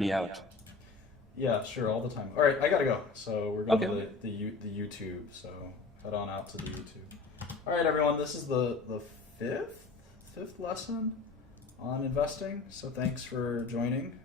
me out. Yeah, sure, all the time. All right, I gotta go. So we're going Okay. to the YouTube. So head on out to the YouTube. All right, everyone. This is the fifth lesson on investing. So thanks for joining.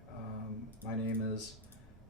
My name is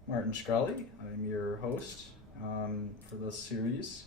Martin Shkreli. I'm your host for this series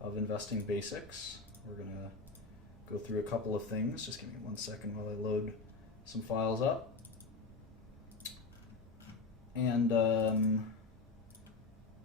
of investing basics. We're gonna go through a couple of things. Just give me 1 second while I load some files up. And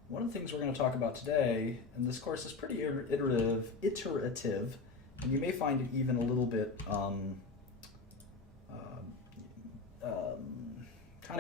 one of the things we're going to talk about today, and this course is pretty iterative, and you may find it even a little bit kind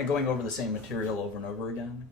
of going over the same material over and over again.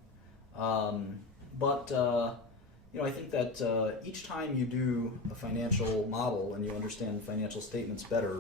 But I think that each time you do a financial model and you understand financial statements better,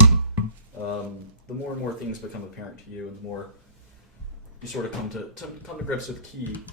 the more and more things become apparent to you, and the more you sort of come to grips with key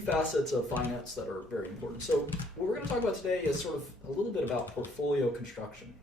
facets of finance that are very important. So what we're going to talk about today is sort of a little bit about portfolio construction.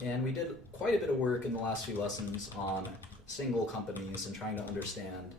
And we did quite a bit of work in the last few lessons on single companies and trying to understand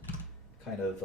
kind of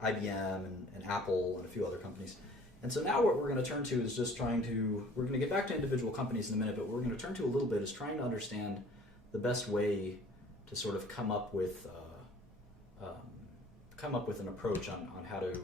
IBM and Apple and a few other companies. And so now what we're going to turn to is we're going to get back to individual companies in a minute, but what we're going to turn to a little bit is trying to understand the best way to sort of come up with an approach on how to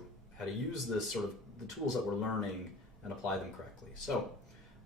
use this sort of the tools that we're learning and apply them correctly. So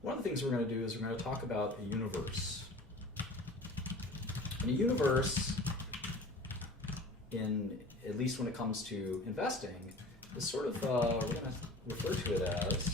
one of the things we're going to do is we're going to talk about a universe. And a universe, at least when it comes to investing, is sort of we're going to refer to it as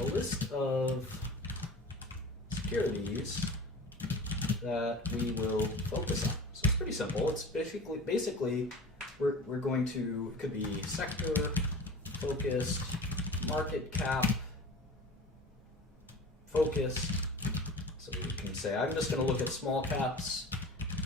a list of securities that we will focus on. So it's pretty simple. It's basically we're going to, it could be sector focused, market cap focused. So you can say, I'm just going to look at small caps,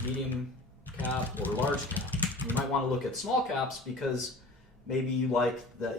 medium cap, or large cap. You might want to look at small caps because maybe you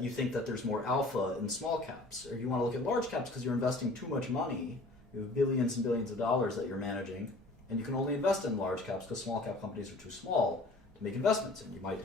think that there's more alpha in small caps, or you want to look at large caps because you're investing too much money. You have billions and billions of dollars that you're managing, and you can only invest in large caps because small cap companies are too small to make investments in. You might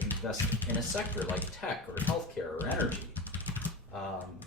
invest in a sector like tech or healthcare or energy.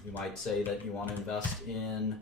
You might say that you want to invest in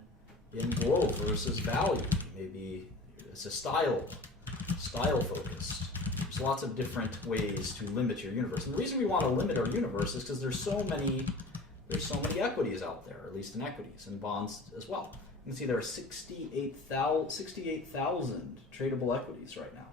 growth versus value. Maybe it's a style focused. There's lots of different ways to limit your universe. And the reason we want to limit our universe is because there's so many equities out there, at least in equities and bonds as well. You can see there are 68,000 tradable equities right now.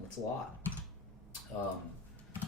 That's a lot.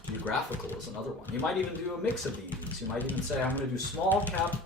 Geographical is another one. You might even do a mix of these. You might even say, I'm going to do small cap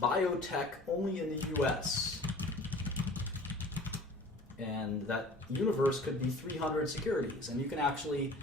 biotech only in the US. And that universe could be 300 securities. And you can actually,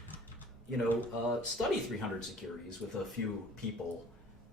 study 300 securities with a few people.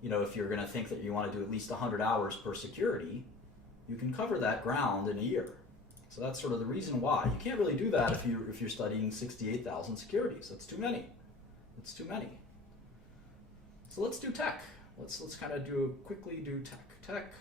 If you're going to think that you want to do at least 100 hours per security, you can cover that ground in a year. So that's sort of the reason why. You can't really do that if you're studying 68,000 securities. That's too many. So let's do tech. Let's kind of quickly do tech.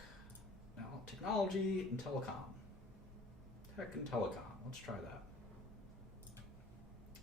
Now, technology and telecom. Tech and telecom. Let's try that.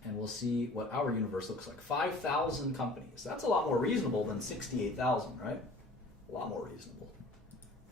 And we'll see what our universe looks like. 5,000 companies. That's a lot more reasonable than 68,000, right? A lot more reasonable.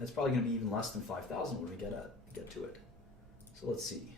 It's probably going to be even less than 5,000 when we get to it. So let's see.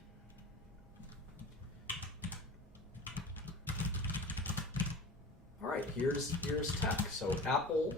All right, here's tech. So Apple,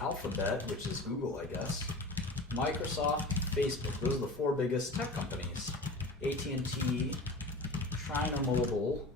Alphabet, which is Google, I guess, Microsoft, Facebook. Those are the four biggest tech companies. AT&T, China Mobile,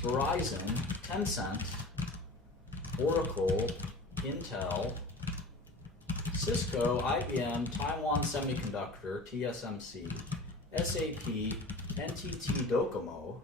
Verizon, Tencent, Oracle, Intel, Cisco, IBM, Taiwan Semiconductor, TSMC, SAP, NTT Docomo,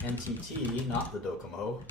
NTT, not the Docomo,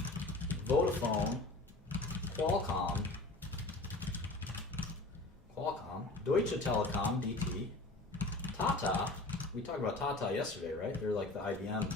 Vodafone, Qualcomm, Deutsche Telekom, DT, Tata. We talked about Tata yesterday, right? They're like the IBM.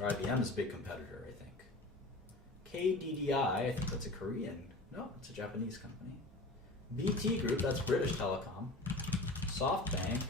Or IBM's big competitor, I think. KDDI, I think that's a Korean. No, it's a Japanese company. BT Group, that's British Telecom. SoftBank,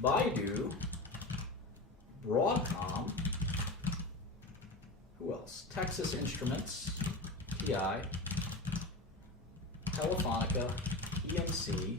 Baidu, Broadcom, who else? Texas Instruments, TI, Telefonica, EMC,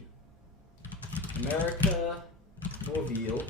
America Mobile,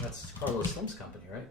that's Carlos Slim's company, right?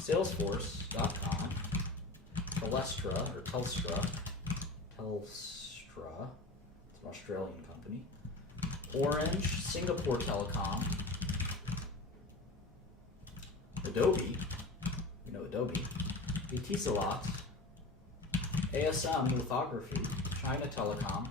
Salesforce.com, Telstra, it's an Australian company. Orange, Singapore Telecom, Adobe, you know Adobe, Etisalat, ASM Lithography, China Telecom,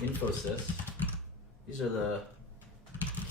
Infosys. These are the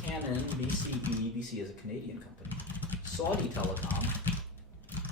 Canon, BCE, BCE is a Canadian company, Saudi Telecom,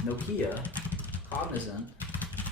Nokia, Cognizant,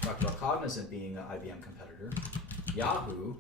talked about Cognizant being an IBM competitor, Yahoo,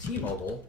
T-Mobile,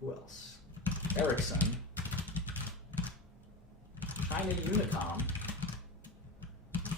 who else? Ericsson, China Unicom,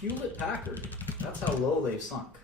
Hewlett-Packard, that's how low they've sunk,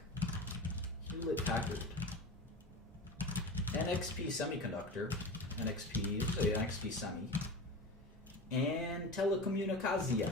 Hewlett-Packard, NXP Semiconductor, NXP Semi, and Telecomunicazione.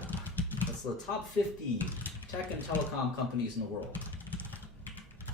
That's the top 50 tech and telecom companies in the world.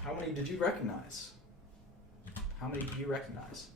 How many did you recognize? How many do you recognize?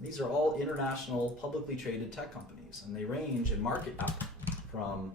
These are all international publicly traded tech companies, and they range in market cap from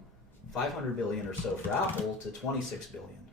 500 billion or so for Apple to 26 billion.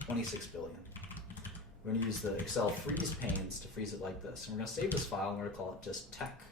26 billion. We're going to use the Excel freeze panes to freeze it like this. And we're going to save this file and we're going to call it just tech.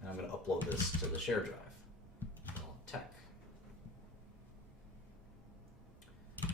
And I'm going to upload this to the share drive. Call it tech.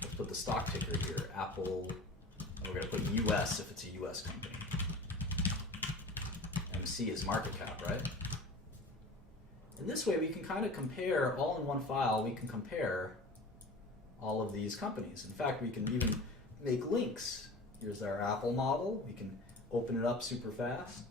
Let's put the stock ticker here, Apple. And we're going to put US if it's a US company. MC is market cap, right? And this way we can kind of compare, all in one file, we can compare all of these companies. In fact, we can even make links. Here's our Apple model. We can open it up super fast,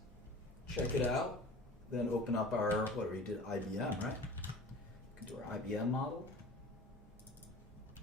check it out, then open up our, what we did, IBM, right? We can do our IBM model.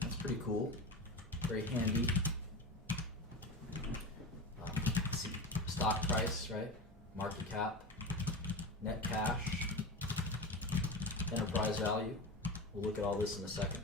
That's pretty cool, very handy. Let's see, stock price, right? Market cap, net cash, enterprise value. We'll look at all this in a second.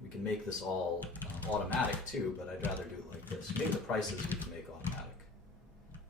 We can make this all automatic too, but I'd rather do it like this. Maybe the prices we can make automatic.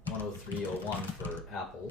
103.01 for Apple.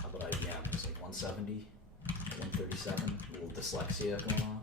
How about IBM? It's like 170, 137. A little dyslexia going on.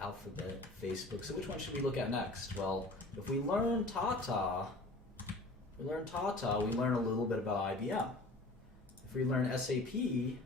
Alphabet, Facebook. So which one should we look at next? Well, if we learn Tata, we learn a little bit about IBM. If we learn SAP, we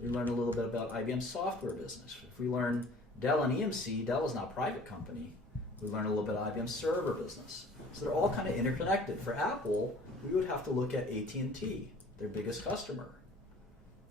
learn a little bit about IBM's software business. If we learn Dell and EMC, Dell is now a private company, we learn a little bit of IBM's server business. So they're all kind of interconnected. For Apple, we would have to look at AT&T, their biggest customer.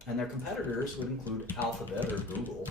And their competitors would include Alphabet or Google.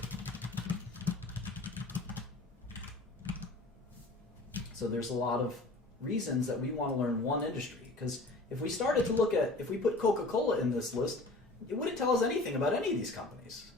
So there's a lot of reasons that we want to learn one industry. Because if we started to look at, if we put Coca-Cola in this list, it wouldn't tell us anything about any of these companies.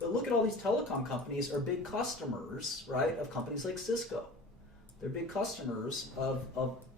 But look at all these telecom companies are big customers, right, of companies like Cisco. They're big customers of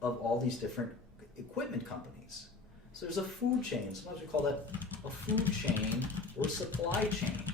all these different equipment companies. So there's a food chain. Sometimes we call that a food chain or supply chain.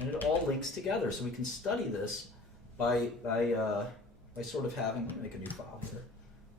And it all links together. So we can study this by sort of having, let me make a new file here.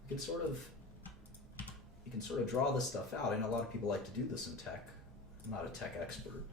You can sort of draw this stuff out. I know a lot of people like to do this in tech. I'm not a tech expert.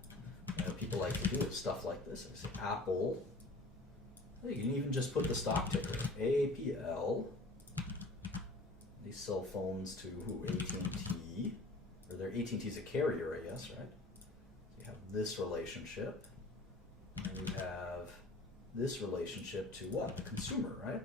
People like to do stuff like this. I say Apple. You can even just put the stock ticker, AAPL. They sell phones to who? AT&T. Or their AT&T's a carrier, I guess, right? So you have this relationship. And you have this relationship to what? The consumer, right?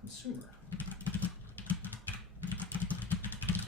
Consumer.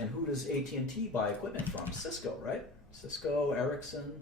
And who does AT&T buy equipment from? Cisco, right? Cisco, Ericsson,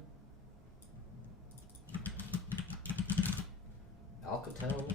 Alcatel,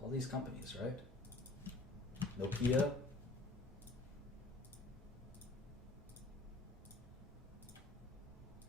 all these companies, right? Nokia.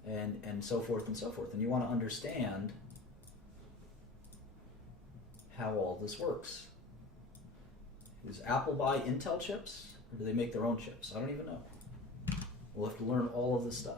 And so forth and so forth. And you want to understand how all this works. Does Apple buy Intel chips, or do they make their own chips? I don't even know. We'll have to learn all of this stuff.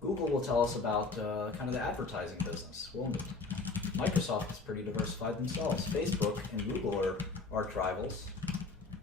Google will tell us about kind of the advertising business, won't it? Microsoft is pretty diversified themselves. Facebook and Google are arch rivals.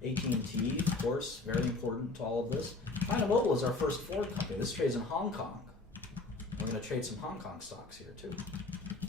AT&T, of course, very important to all of this. China Mobile is our first foreign company. This trades in Hong Kong. We're going to trade some Hong Kong stocks here too.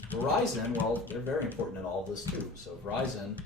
Verizon, well, they're very important in all of this too. So Verizon,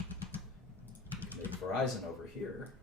we can make Verizon over here.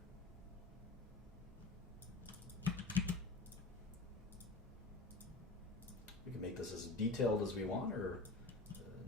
We can make this as detailed as we want, or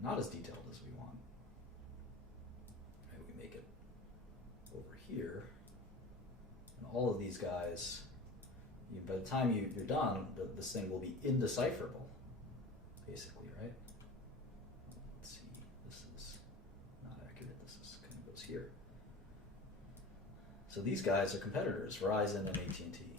not as detailed as we want. Maybe we make it over here. And all of these guys, by the time you're done, this thing will be indecipherable, basically, right? Let's see, this is not accurate. This is kind of goes here. So these guys are competitors, Verizon and AT&T.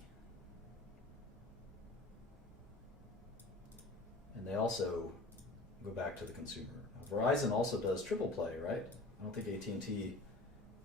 And they also go back to the consumer. Now, Verizon also does triple play, right? I don't think AT&T,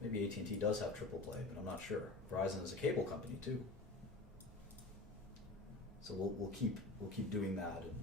maybe AT&T does have triple play, but I'm not sure. Verizon is a cable company too. So we'll keep doing that and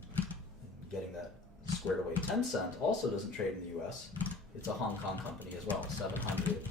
getting that squared away. Tencent also doesn't trade in the U.S. It's a Hong Kong company as well, 700.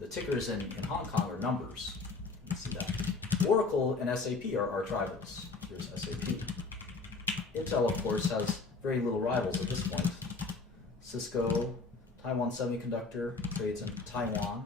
The tickers in Hong Kong are numbers. You can see that. Oracle and SAP are arch rivals. Here's SAP. Intel, of course, has very little rivals at this point. Cisco, Taiwan Semiconductor, trades in Taiwan.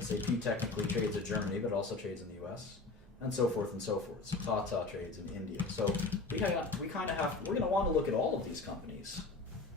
SAP technically trades in Germany, but also trades in the U.S., and so forth and so forth. So Tata trades in India. So we're going to want to look at all of these companies.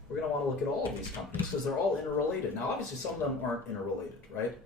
We're going to want to look at all of these companies because they're all interrelated. Now, obviously, some of them aren't interrelated, right?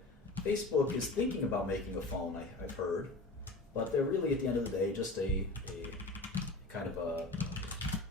Facebook is thinking about making a phone, I've heard, but they're really, at the end of the day, just a kind of a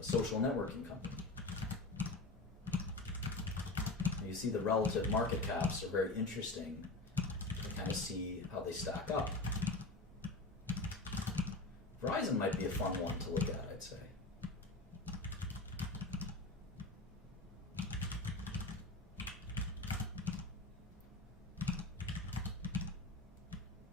social networking company. And you see the relative market caps are very interesting to kind of see how they stack up. Verizon might be a fun one to look at, I'd say.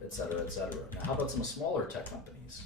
Et cetera, et cetera. Now, how about some smaller tech companies?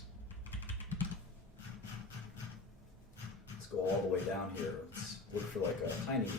Let's go all the way down here. Let's look for like a tiny,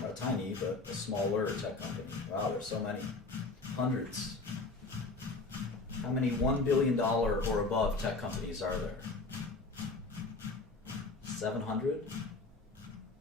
not tiny, but a smaller tech company. Wow, there's so many. Hundreds. How many $1 billion or above tech companies are there? 700?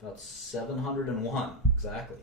About 701, exactly.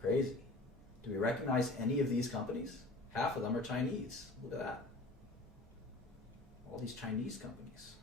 Crazy. Do we recognize any of these companies? Half of them are Chinese. Look at that. All these Chinese companies.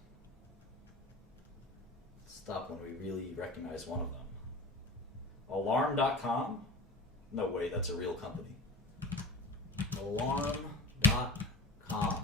Stop when we really recognize one of them. Alarm.com? No way, that's a real company. Alarm.com.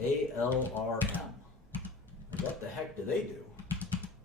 ALRM. And what the heck do they do?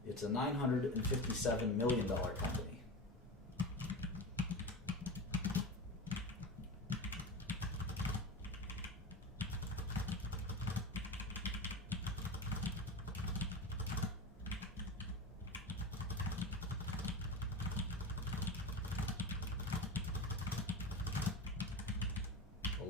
It's a $957 million company.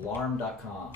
Alarm.com.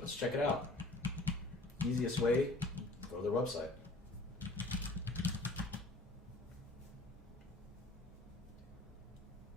Let's check it out. Easiest way, go to their website.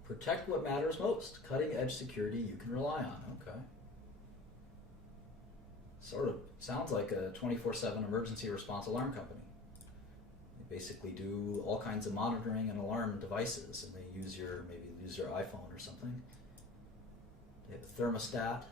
Protect what matters most. Cutting edge security you can rely on. Okay. Sort of sounds like a 24/7 emergency response alarm company. Basically do all kinds of monitoring and alarm devices, and they use your iPhone or something. They have a thermostat,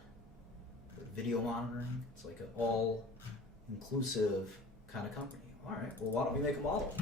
video monitoring. It's like an all-inclusive kind of company. All right, well, why don't we make a model?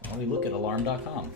Why don't we look at alarm.com?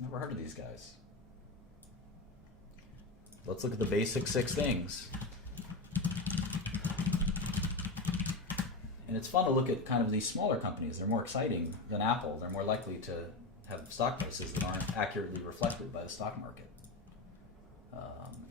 Never heard of these guys. Let's look at the basic 6 things. And it's fun to look at kind of these smaller companies. They're more exciting than Apple. They're more likely to have stock prices that aren't accurately reflected by the stock market.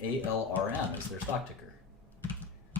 ALRM is their stock ticker.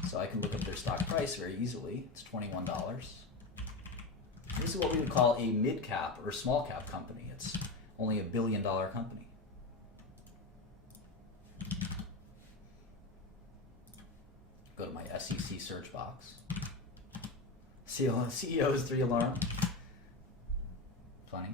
So I can look up their stock price very easily. It's $21. This is what we would call a mid-cap or small-cap company. It's only $1 billion company. Go to my SEC search box. CEO's 3 alarm. Funny.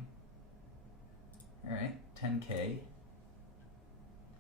All right, 10K.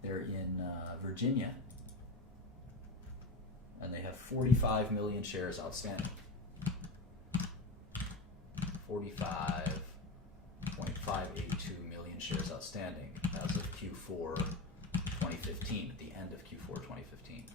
They're in Virginia, and they have 45 million shares outstanding. 45.582 million shares outstanding as of Q4 2015, at the end of Q4 2015.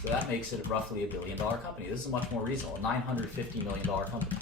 So that makes it roughly $1 billion company. This is much more reasonable, a $950 million company.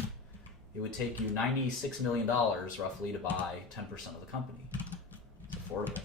It would take you $96 million roughly to buy 10% of the company. It's affordable.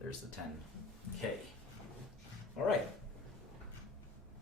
There's the 10K. All right.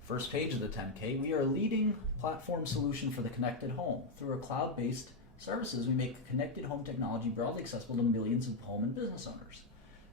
First page of the 10K. We are a leading platform solution for the connected home. Through our cloud-based services, we make connected home technology broadly accessible to millions of home and business owners.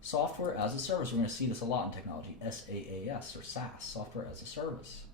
Software as a service. We're going to see this a lot in technology. SaaS or SaaS, software as a service.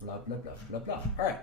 Blah, blah, blah, blah, blah. All right.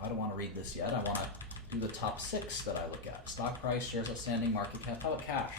I don't want to read this yet. I want to do the top 6 that I look at. Stock price, shares outstanding, market cap. How about cash?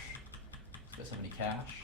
Do you guys have any cash?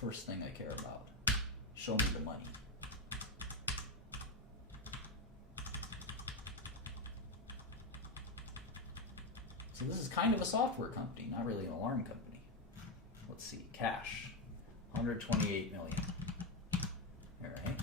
First thing I care about. Show me the money. So this is kind of a software company, not really an alarm company. Let's see, cash, 128 million. All right.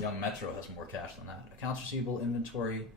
Young Metro has more cash than that. Accounts receivable, inventory,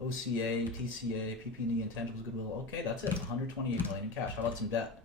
OCA, TCA, PP&E, intangibles, goodwill. Okay, that's it. 128 million in cash. How about some debt?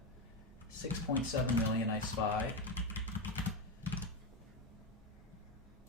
6.7 million I spy.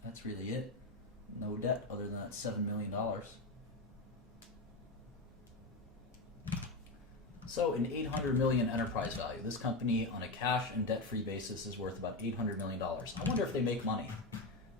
That's really it. No debt other than that $7 million. So an $800 million enterprise value. This company on a cash and debt-free basis is worth about $800 million. I wonder if they make money.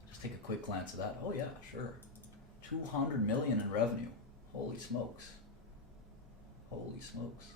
Just take a quick glance at that. Oh yeah, sure. $200 million in revenue. Holy smokes. Holy smokes.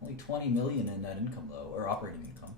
Only $20 million in net income though, or operating income.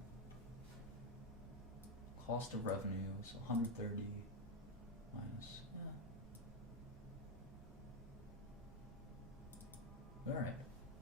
Cost of revenue is 130 minus, yeah. All right,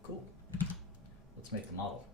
cool. Let's make the model.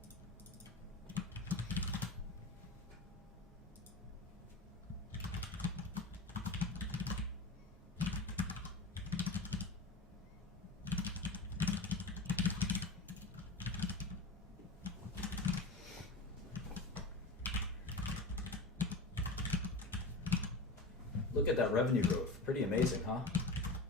Look at that revenue growth. Pretty amazing, huh?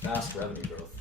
Fast revenue growth.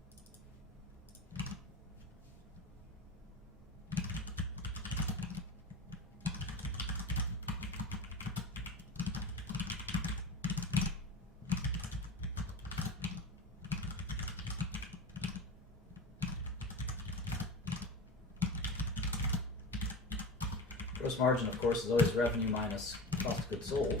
Gross margin, of course, is always revenue minus cost of goods sold.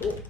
Cool.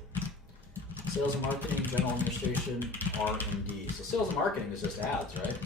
Sales and marketing, general administration, R&D. So sales and marketing is just ads, right?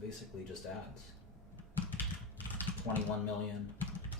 Basically just ads. 21 million.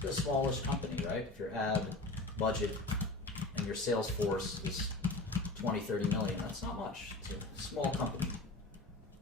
It's a smallish company, right? If your ad budget and your sales force is 20, 30 million, that's not much. It's a small company. I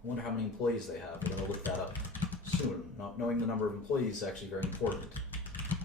wonder how many employees they have. We're going to look that up soon. Not knowing the number of employees is actually very important.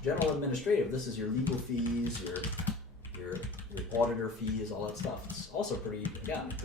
General administrative, this is your legal fees, your auditor fees, all that stuff. It's also pretty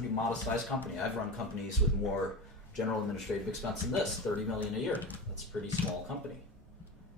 modest sized company. I've run companies with more general administrative expense than this, 30 million a year. That's a pretty small company.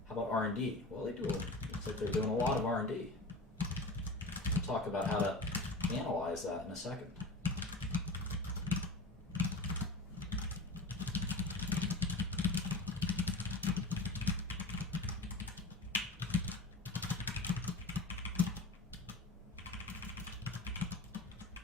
How about R&D? Well, looks like they're doing a lot of R&D. We'll talk about how to analyze that in a second.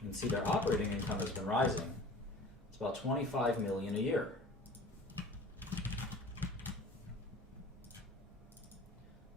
You can see their operating income has been rising. It's about 25 million a year.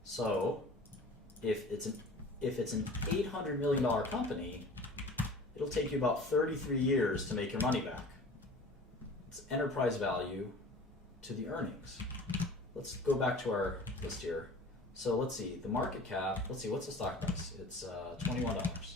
So, if it's an $800 million company, it'll take you about 33 years to make your money back. It's enterprise value to the earnings. Let's go back to our list here. So let's see, the market cap, let's see, what's the stock price? It's $21.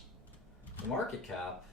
The market cap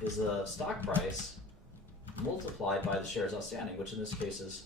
is the stock price multiplied by the shares outstanding, which in this case is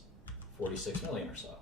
46 million or so.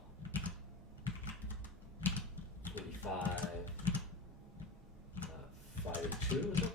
582, is it?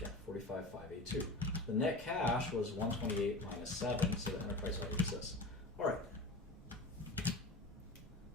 Yeah, 45,582. The net cash was 128 minus 7, so the enterprise value is this. All right.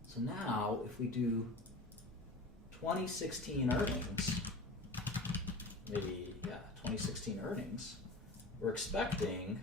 So now, if we do 2016 earnings, 2016 earnings, we're expecting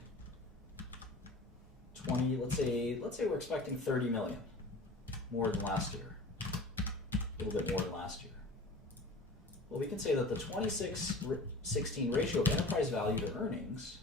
let's say we're expecting 30 million, more than last year. A little bit more than last year. Well, we can say that the 2016 ratio of enterprise value to earnings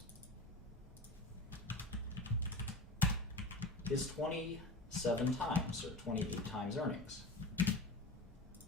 is 27 times, or 28 times earnings.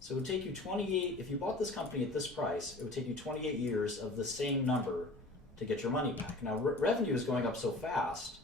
So it would take you 28, if you bought this company at this price, it would take you 28 years of the same number to get your money back. Now, revenue is going up so fast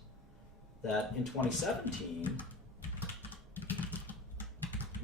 that in 2017,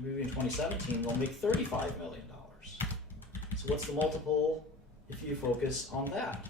maybe in 2017, we'll make $35 million. So what's the multiple if you focus on that?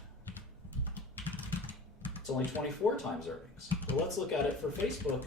It's only 24 times earnings. Well, let's look at it for Facebook,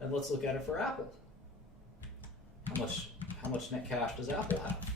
and let's look at it for Apple. How much net cash does Apple have?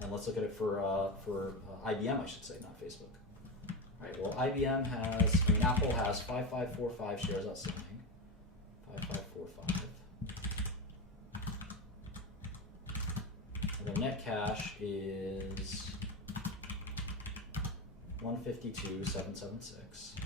And let's look at it for IBM, I should say, not Facebook. All right, well, Apple has 5545 shares outstanding. 5545. And the net cash is 152,776.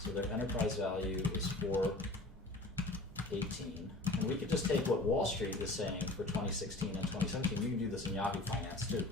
So their enterprise value is 418. And we could just take what Wall Street is saying for 2016 and 2017. You can do this in Yahoo Finance too.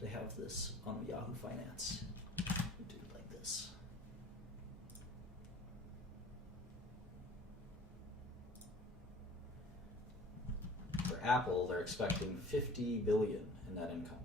They have this on Yahoo Finance. We do it like this. For Apple, they're expecting 50 billion in net income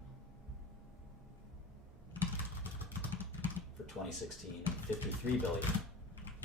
for 2016 and 53 billion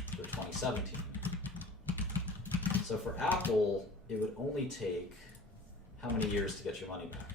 for 2017. So for Apple, it would only take how many years to get your money back?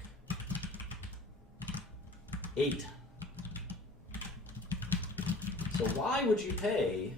8. So why would you pay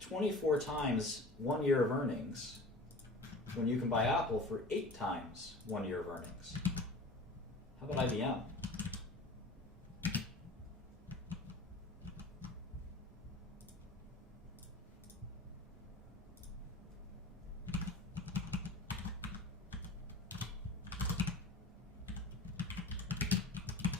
24 times 1 year of earnings when you can buy Apple for 8 times 1 year of earnings? How about IBM?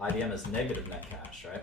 IBM is negative net cash, right?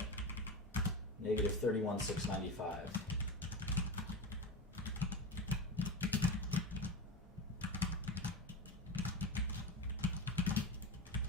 Negative 31,695.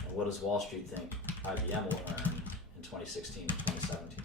And what does Wall Street think IBM will earn in 2016 and 2017?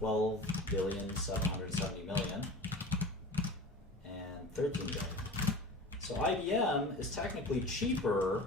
12,770,000,000 and 13 billion. So IBM is technically cheaper.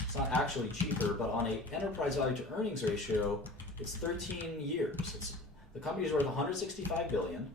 It's not actually cheaper, but on an enterprise value to earnings ratio, it's 13 years. The company is worth 165 billion.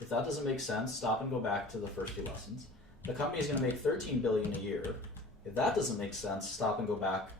If that doesn't make sense, stop and go back to the first few lessons. The company is going to make 13 billion a year. If that doesn't make sense, stop and go back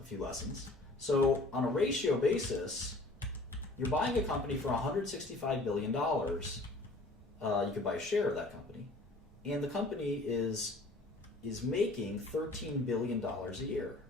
a few lessons. So on a ratio basis, you're buying a company for $165 billion. You could buy a share of that company. And the company is making $13 billion a year.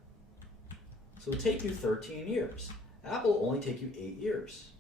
So it would take you 13 years. Apple will only take you 8 years.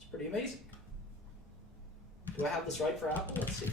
It's pretty amazing. Do I have this right for Apple? Let's see.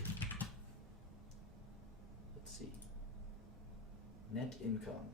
Net income.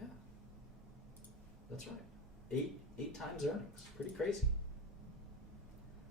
Yeah, that's right. Eight times earnings. Pretty crazy.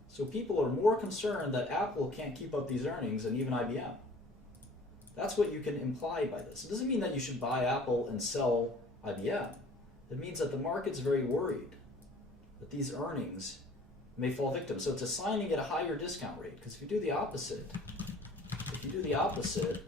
So people are more concerned that Apple can't keep up these earnings than even IBM. That's what you can imply by this. It doesn't mean that you should buy Apple and sell IBM. It means that the market's very worried that these earnings may fall victim. So it's assigning it a higher discount rate. Because if you do the opposite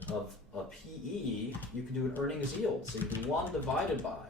of a PE, you can do an earnings yield. So you do 1 divided by,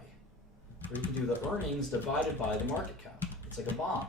or you can do the earnings divided by the market cap. It's like a bond.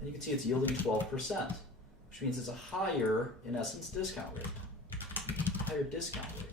And you can see it's yielding 12%, which means it's a higher, in essence, discount rate. Higher discount rate.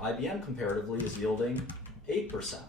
IBM comparatively is yielding 8%.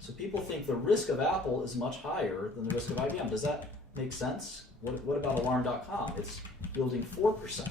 So people think the risk of Apple is much higher than the risk of IBM. Does that make sense? What about Alarm.com? It's yielding 4%.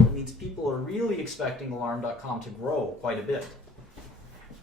It means people are really expecting Alarm.com to grow quite a bit.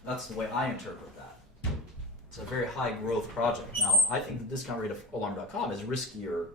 That's the way I interpret that. It's a very high growth project. Now, I think the discount rate of Alarm.com is riskier.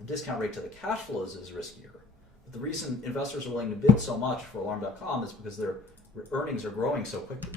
The discount rate to the cash flows is riskier. But the reason investors are willing to bid so much for Alarm.com is because their earnings are growing so quickly.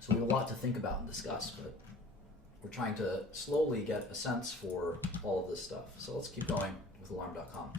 So we have a lot to think about and discuss, but we're trying to slowly get a sense for all of this stuff. So let's keep going with Alarm.com.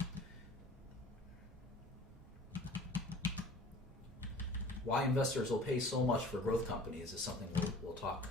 Why investors will pay so much for growth companies is something we'll talk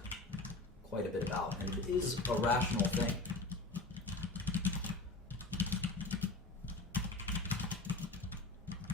quite a bit about, and it is a rational thing.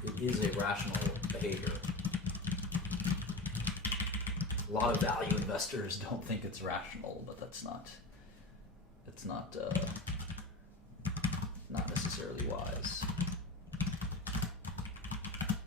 It is a rational behavior. A lot of value investors don't think it's rational, but it's not necessarily wise.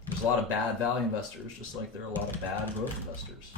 There's a lot of bad value investors, just like there are a lot of bad growth investors.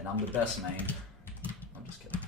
And I'm the best, man. I'm just kidding.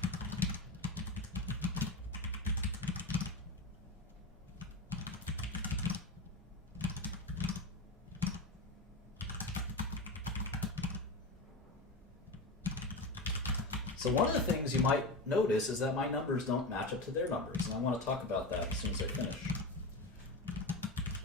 So one of the things you might notice is that my numbers don't match up to their numbers, and I want to talk about that as soon as I finish.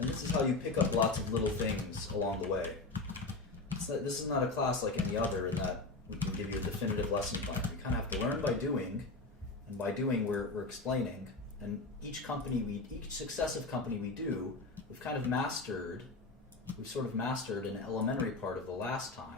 And this is how you pick up lots of little things along the way. This is not a class like any other in that we can give you a definitive lesson plan. We kind of have to learn by doing, and by doing we're explaining. And each successive company we do, we've sort of mastered an elementary part of the last time.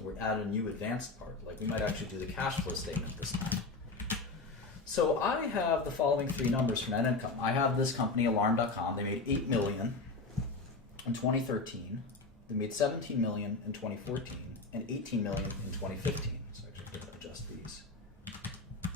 We're add a new advanced part. Like we might actually do the cash flow statement this time. So I have the following three numbers for net income. I have this company, Alarm.com. They made $8 million in 2013. They made $17 million in 2014 and $18 million in 2015. So actually, I'm going to adjust these. So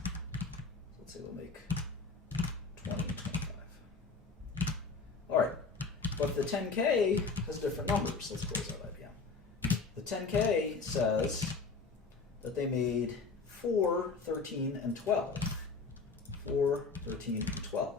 let's say we'll make 20 and 25. All right, but the 10K has different numbers. Let's close out IBM. The 10K says that they made 4, 13, and 12. 4, 13, and 12.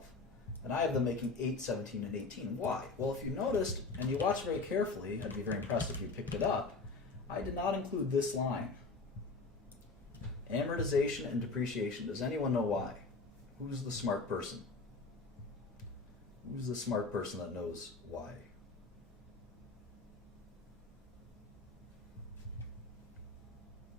And I have them making 8, 17, and 18. Why? Well, if you noticed, and you watched very carefully, I'd be very impressed if you picked it up, I did not include this line. Amortization and depreciation. Does anyone know why? Who's the smart person? Who's the smart person that knows why?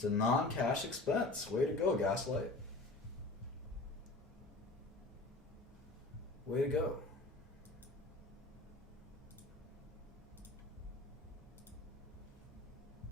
It's a non-cash expense. Way to go, Gaslight. Way to go.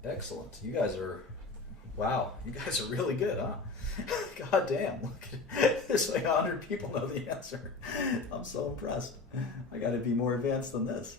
Excellent. You guys are, wow, you guys are really good, huh? God damn, look at this. Like 100 people know the answer. I'm so impressed. I got to be more advanced than this.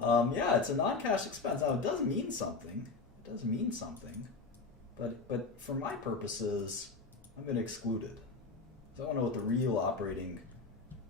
Yeah, it's a non-cash expense. Now, it does mean something. It does mean something. But for my purposes, I'm going to exclude it. So I want to know what the real operating,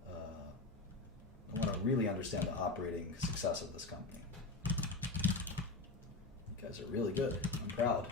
I want to really understand the operating success of this company. You guys are really good. I'm proud.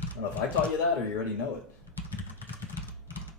I don't know if I taught you that or you already know it.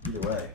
Either way.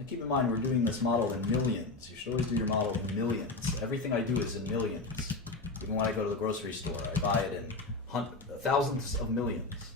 And keep in mind, we're doing this model in millions. You should always do your model in millions. Everything I do is in millions. Even when I go to the grocery store, I buy it in thousands of millions.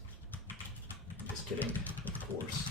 I'm just kidding, of course.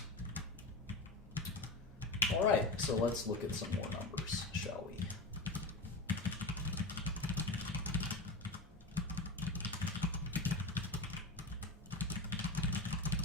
All right, so let's look at some more numbers, shall we?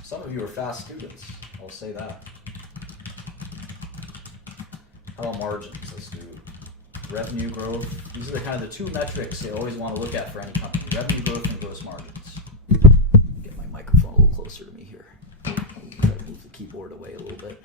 Some of you are fast students, I'll say that. How about margins? Let's do revenue growth. These are the kind of the two metrics they always want to look at for any company. Revenue growth and gross margins. Get my microphone a little closer to me here. Try to move the keyboard away a little bit.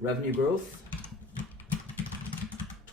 Revenue growth.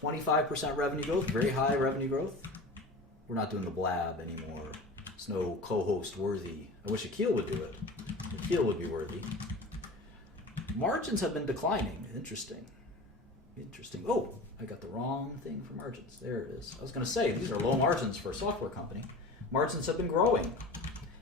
25% revenue growth, very high revenue growth. We're not doing the blab anymore. It's no co-host worthy. I wish Akil would do it. Akil would be worthy. Margins have been declining. Interesting. Interesting. Oh, I got the wrong thing for margins. There it is. I was going to say, these are low margins for a software company. Margins have been growing.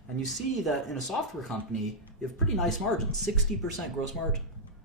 And you see that in a software company, you have pretty nice margins, 60% gross margin.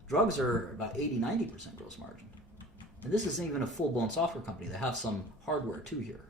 Drugs are about 80, 90% gross margin. And this isn't even a full-blown software company. They have some hardware too here.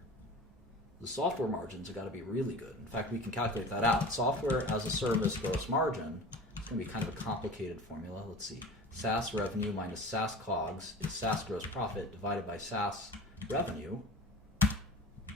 The software margins have got to be really good. In fact, we can calculate that out. Software as a service gross margin, it's going to be kind of a complicated formula. Let's see. SaaS revenue minus SaaS COGS is SaaS gross profit divided by SaaS revenue.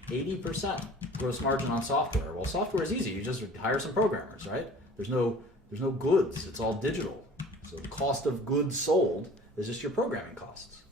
80% gross margin on software. Well, software is easy. You just hire some programmers, right? There's no goods. It's all digital. So the cost of goods sold is just your programming costs.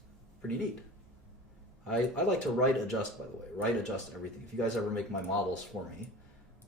Pretty neat. I like to write adjust, by the way. Write adjust everything. If you guys ever make my models for me,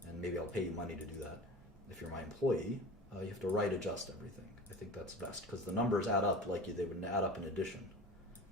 and maybe I'll pay you money to do that. If you're my employee, you have to write adjust everything. I think that's best because the numbers add up like they would add up in addition.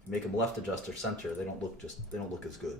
If you make them left adjust or center, they don't look as good.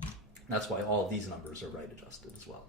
And that's why all of these numbers are right adjusted as well.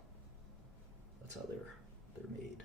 That's how they're made.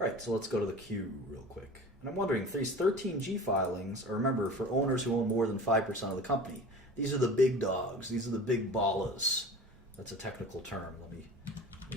All right, so let's go to the Q real quick. And I'm wondering if these 13G filings are, remember, for owners who own more than 5% of the company. These are the big dogs. These are the big ballas. That's a technical term. Let me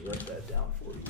write that down for you.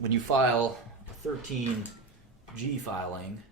When you file a 13G filing,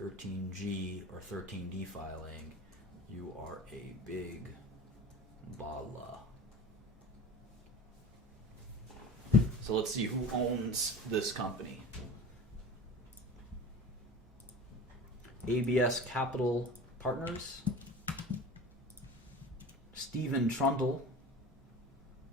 13G or 13D filing, you are a big balla. So let's see who owns this company. ABS Capital Partners, Stephen Trundle,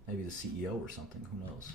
maybe the CEO or something, who knows.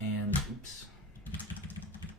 And,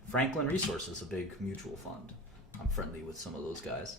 Franklin Resources, a big mutual fund. I'm friendly with some of those guys.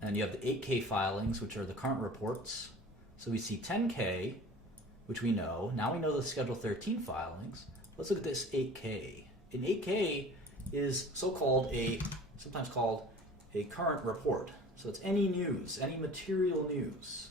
And you have the 8K filings, which are the current reports. So we see 10K, which we know. Now we know the Schedule 13 filings. Let's look at this 8K. An 8K is sometimes called a current report. So it's any news, any material news,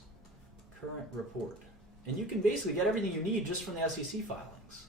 current report. And you can basically get everything you need just from the SEC filings.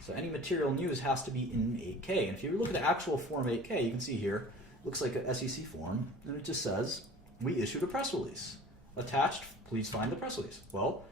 So any material news has to be in 8K. And if you look at the actual Form 8K, you can see here, looks like an SEC form, and it just says, we issued a press release. Attached, please find the press release. Well,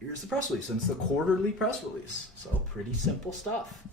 here's the press release, and it's the quarterly press release. So pretty simple stuff.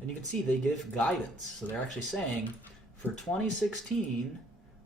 And you can see they give guidance. So they're actually saying, for 2016,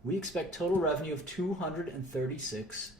we expect total revenue of $236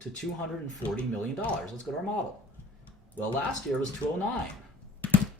to $240 million. Let's go to our model. Well, last year was 209.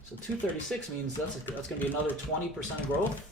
So 236 means that's going to be another 20% growth.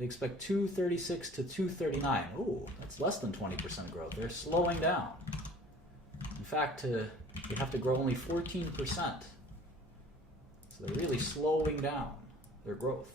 They expect 236 to 239. Ooh, that's less than 20% growth. They're slowing down. In fact, they have to grow only 14%. So they're really slowing down their growth.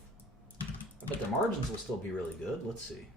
I bet their margins will still be really good. Let's see.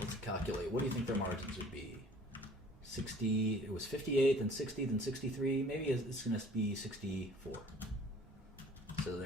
Let's calculate. What do you think their margins would be? 60, it was 58, then 60, then 63. Maybe it's going to be 64. So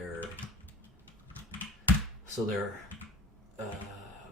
their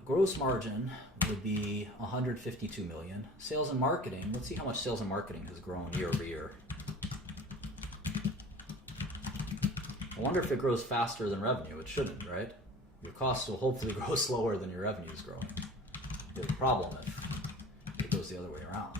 gross margin would be 152 million. Sales and marketing, let's see how much sales and marketing has grown year over year. I wonder if it grows faster than revenue. It shouldn't, right? Your costs will hopefully grow slower than your revenue is growing. You have a problem if it goes the other way around.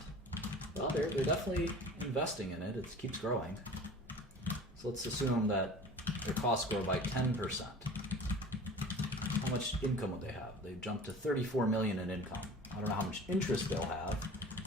Well, they're definitely investing in it. It keeps growing. So let's assume that their costs grow by 10%. How much income would they have? They've jumped to 34 million in income. I don't know how much interest they'll have.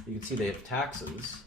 You can see they have taxes.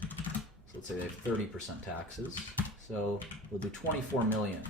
So let's say they have 30% taxes. So we'll do 24 million.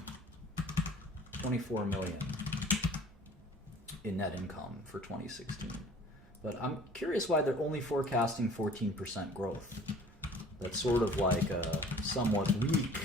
24 million in net income for 2016. But I'm curious why they're only forecasting 14% growth. That's sort of like a somewhat weak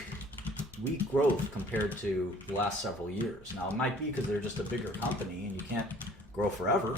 growth compared to the last several years. Now, it might be because they're just a bigger company and you can't grow forever,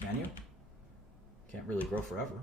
can you? Can't really grow forever.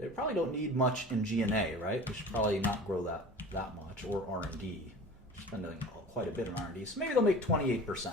They probably don't need much in G&A, right? They should probably not grow that much, or R&D. Spending quite a bit on R&D. So maybe they'll make 28%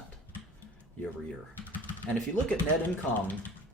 year over year. And if you look at net income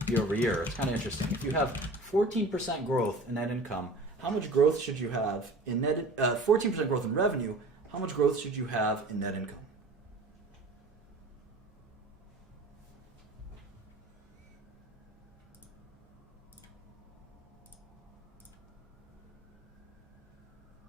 year over year, it's kind of interesting. If you have 14% growth in net income, how much growth should you have in 14% growth in revenue, how much growth should you have in net income?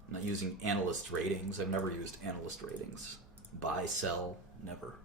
I'm not using analyst ratings. I've never used analyst ratings. Buy, sell, never.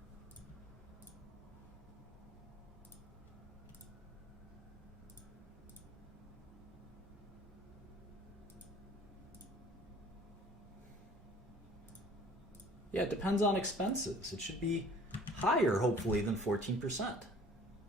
Yeah, it depends on expenses. It should be higher, hopefully, than 14%.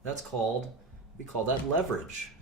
That's called, we call that leverage.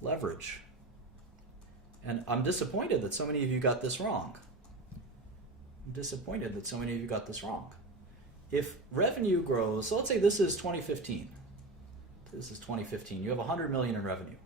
Leverage. And I'm disappointed that so many of you got this wrong. I'm disappointed that so many of you got this wrong. If revenue grows, so let's say this is 2015. This is 2015. You have 100 million in revenue.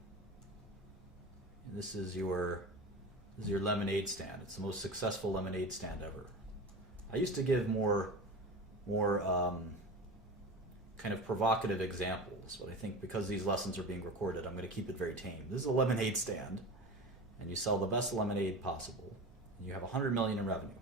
And this is your lemonade stand. It's the most successful lemonade stand ever. I used to give more kind of provocative examples, but I think because these lessons are being recorded, I'm going to keep it very tame. This is a lemonade stand, and you sell the best lemonade possible, and you have 100 million in revenue,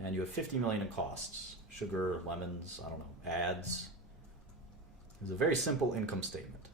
and you have 50 million in costs, sugar, lemons, I don't know, ads. It's a very simple income statement.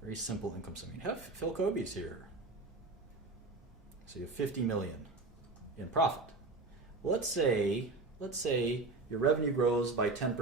Very simple income statement. You have Phil Kobe's here. So you have 50 million in profit. Let's say your revenue grows by 10%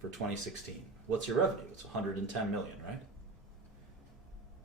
for 2016. What's your revenue? It's 110 million, right?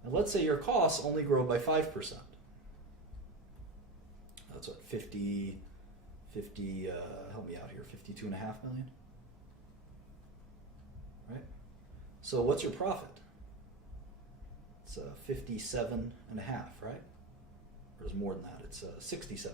And let's say your costs only grow by 5%. That's what, 50, help me out here, 52.5 million? Right? So what's your profit? It's 57.5, right? Or there's more than that, it's 67.5.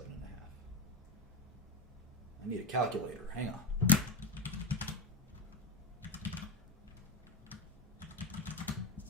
I need a calculator. Hang on.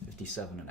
$57.5.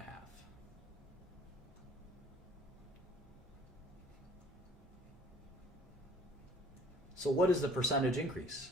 So what is the percentage increase?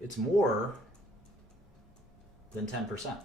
It's more than 10%.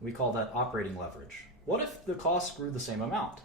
We call that operating leverage. What if the costs grew the same amount?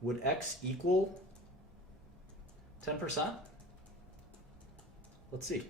Would X equal 10%? Let's see.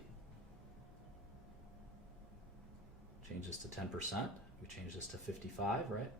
Change this to 10%. We change this to 55, right?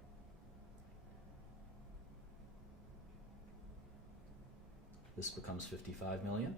This becomes 55 million.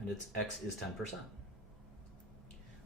And its X is 10%.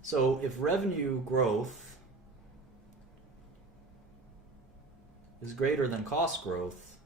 So if revenue growth is greater than cost growth,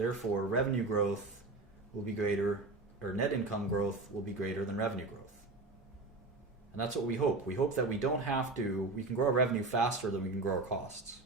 Therefore, revenue growth will be greater, or net income growth will be greater than revenue growth. And that's what we hope. We hope that we don't have to, we can grow our revenue faster than we can grow our costs.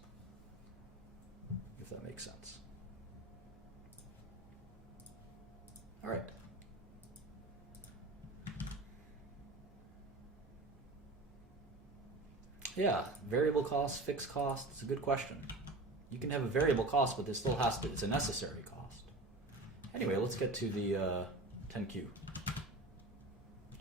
If that makes sense. All right. Yeah, variable costs, fixed costs, it's a good question. You can have a variable cost, but this still has to, it's a necessary cost. Anyway, let's get to the 10Q.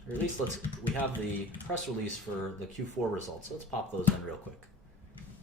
Or at least we have the press release for the Q4 results. So let's pop those in real quick.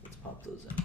Let's pop those in.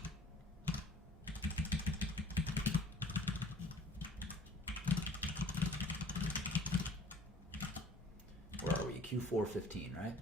Where are we? Q4 15, right?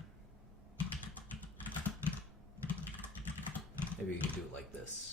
Maybe we can do it like this.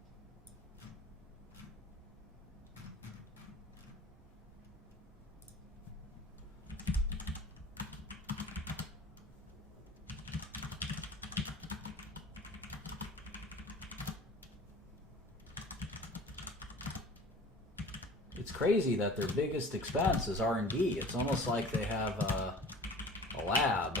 It's crazy that their biggest expense is R&D. It's almost like they have a lab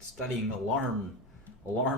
studying alarm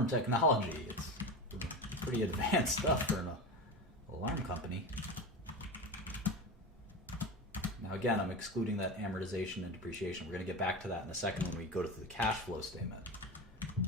technology. It's pretty advanced stuff for an alarm company. Now again, I'm excluding that amortization and depreciation. We're going to get back to that in a second when we go to the cash flow statement.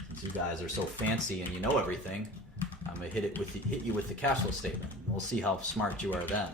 Since you guys are so fancy and you know everything, I'm going to hit you with the cash flow statement. And we'll see how smart you are then.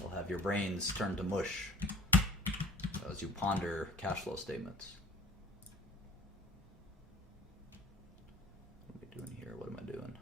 We'll have your brains turn to mush as you ponder cash flow statements. What am I doing here? What am I doing?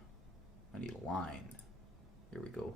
I need a line. Here we go.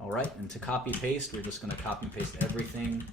All right, and to copy paste, we're just going to copy and paste everything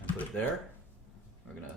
and put it there. We're going to,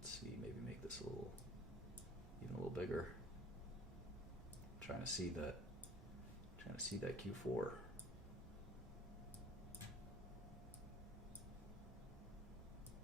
let's see, maybe make this even a little bigger. Trying to see that Q4.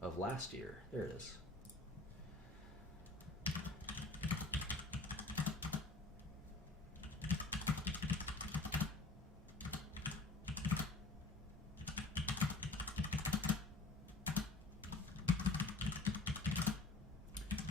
Of last year. There it is.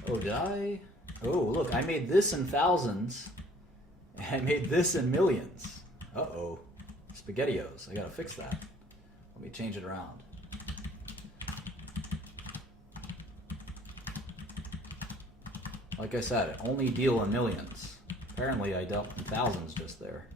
Oh, did I? Oh, look, I made this in thousands. I made this in millions. Uh-oh. SpaghettiOs. I gotta fix that. Let me change it around. Like I said, I only deal in millions. Apparently I dealt in thousands just there.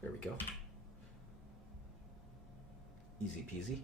There we go. Easy peasy.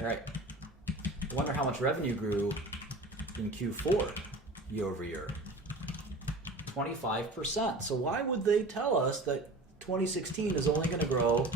All right. I wonder how much revenue grew in Q4 year over year. 25%. So why would they tell us that 2016 is only going to grow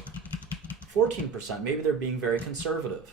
14%? Maybe they're being very conservative.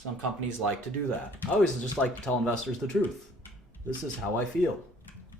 Some companies like to do that. I always just like to tell investors the truth. This is how I feel.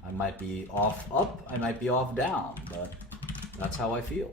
I might be off up, I might be off down, but that's how I feel.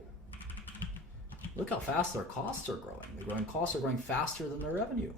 Look how fast their costs are growing. Costs are growing faster than their revenue.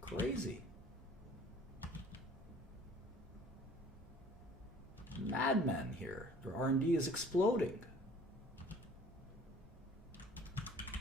Crazy. Madmen here. Their R&D is exploding.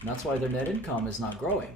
And that's why their net income is not growing.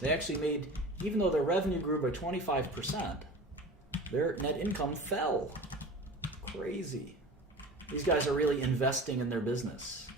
They actually made, even though their revenue grew by 25%, their net income fell. Crazy. These guys are really investing in their business.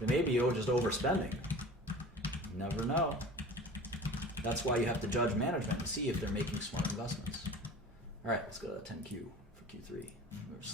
They may be just overspending. You never know. That's why you have to judge management and see if they're making smart investments. All right, let's go to 10Q for Q3.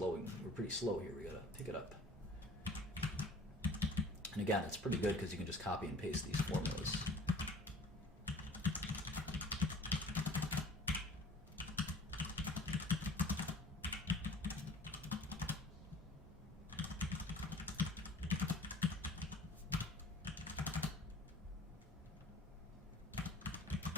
We're pretty slow here. We gotta pick it up. And again, it's pretty good because you can just copy and paste these formulas.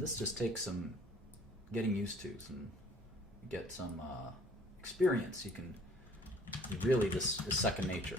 This just takes some getting used to, get some experience. You can really, this is second nature.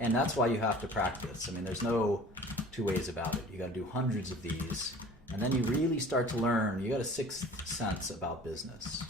And that's why you have to practice. I mean, there's no two ways about it. You got to do hundreds of these, and then you really start to learn. You got a sixth sense about business,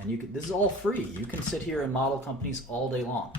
and this is all free. You can sit here and model companies all day long,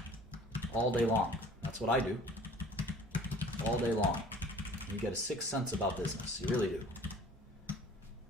all day long. That's what I do all day long. You get a sixth sense about business. You really do.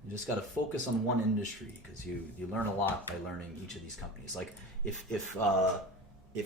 You just got to focus on one industry because you learn a lot by learning each of these companies. Like if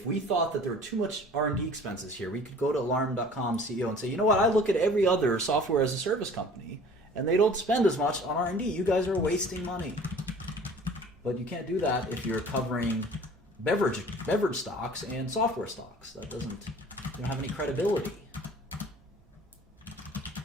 we thought that there were too much R&D expenses here, we could go to Alarm.com CEO and say, you know what, I look at every other software as a service company and they don't spend as much on R&D. You guys are wasting money. But you can't do that if you're covering beverage stocks and software stocks. That you don't have any credibility.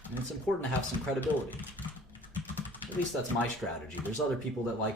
And it's important to have some credibility. At least that's my strategy. There's other people that like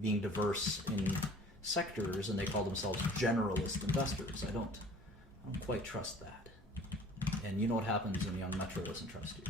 being diverse in sectors, and they call themselves generalist investors. I don't quite trust that. And you know what happens when Young Metro doesn't trust you.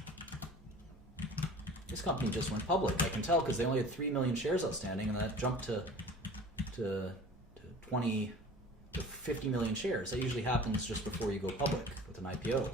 This company just went public. I can tell because they only had 3 million shares outstanding, and that jumped to 20 to 50 million shares. That usually happens just before you go public with an IPO.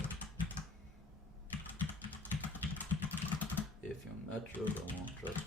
If Young Metro don't trust me.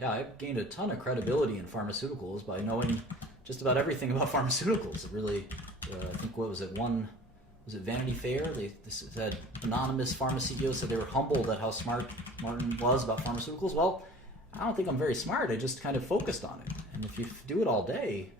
Yeah, I've gained a ton of credibility in pharmaceuticals by knowing just about everything about pharmaceuticals. It really, I think, what was it, was it Vanity Fair? They said anonymous pharma CEOs said they were humbled at how smart Martin was about pharmaceuticals. Well, I don't think I'm very smart. I just kind of focused on it. And if you do it all day,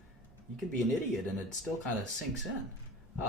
you can be an idiot and it still kind of sinks in.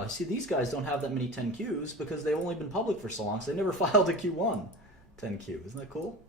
See, these guys don't have that many 10Qs because they've only been public for so long, so they never filed a Q1 10Q. Isn't that cool?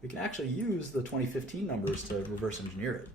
We can actually use the 2015 numbers to reverse engineer it.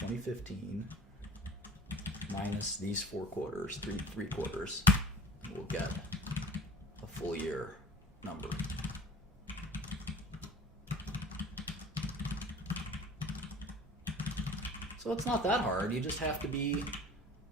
2015 minus these 4 quarters, three quarters, and we'll get a full year number. So it's not that hard. You just have to be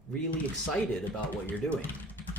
really excited about what you're doing.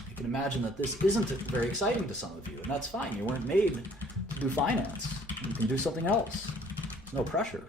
You can imagine that this isn't very exciting to some of you, and that's fine. You weren't made to do finance. You can do something else. There's no pressure.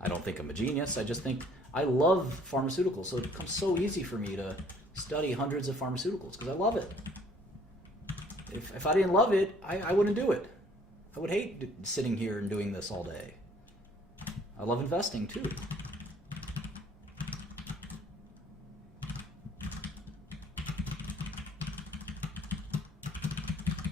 I don't think I'm a genius. I just think I love pharmaceuticals, so it becomes so easy for me to study hundreds of pharmaceuticals because I love it. If I didn't love it, I wouldn't do it. I would hate sitting here and doing this all day. I love investing too.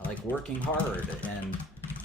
I like working hard and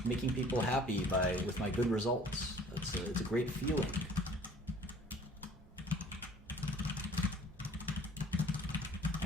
making people happy with my good results. It's a great feeling.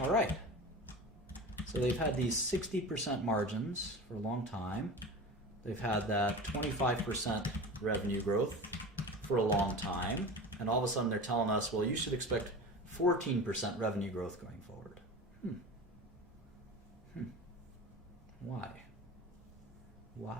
All right. So they've had these 60% margins for a long time. They've had that 25% revenue growth for a long time. And all of a sudden they're telling us, well, you should expect 14% revenue growth going forward. Why? Why?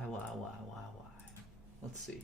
Let's see.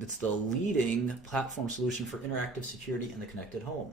It's the leading platform solution for interactive security in the connected home.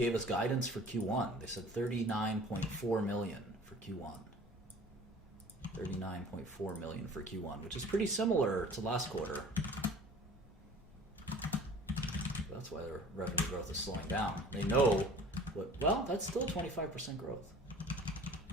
gave us guidance for Q1. They said 39.4 million for Q1. 39.4 million for Q1, which is pretty similar to last quarter. That's why their revenue growth is slowing down. They know what, well, that's still 25% growth.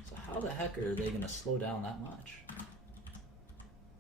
So how the heck are they going to slow down that much?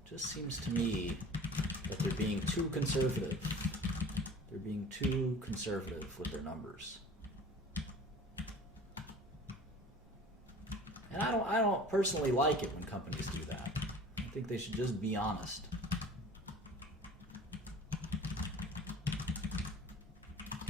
Just seems to me that they're being too conservative. They're being too conservative with their numbers. And I don't personally like it when companies do that. I think they should just be honest.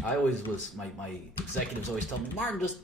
I always was, my executives always tell me, Martin, just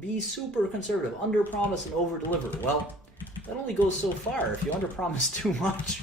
be super conservative, under promise and over deliver. Well, that only goes so far. If you under promise too much,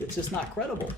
it's just not credible.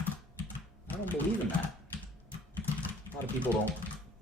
I don't believe in that. A lot of people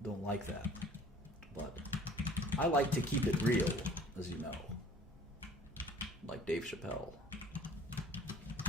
don't like that. But I like to keep it real, as you know. Like Dave Chappelle.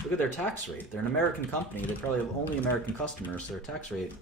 Look at their tax rate. They're an American company. They probably have only American customers, so their tax rate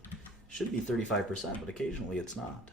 should be 35%, but occasionally it's not.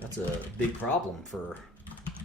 That's a big problem for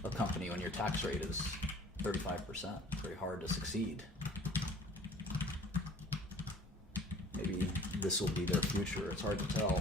a company when your tax rate is 35%. It's very hard to succeed. Maybe this will be their future. It's hard to tell.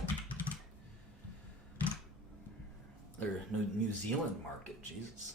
Their New Zealand market, Jesus.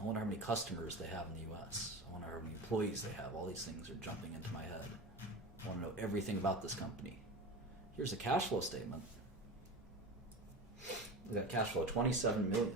I wonder how many customers they have in the U.S. I wonder how many employees they have. All these things are jumping into my head. I want to know everything about this company. Here's a cash flow statement. We got cash flow, 27 million.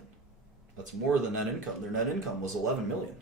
That's more than net income. Their net income was 11 million.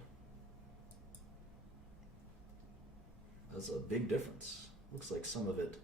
That's a big difference. Looks like some of it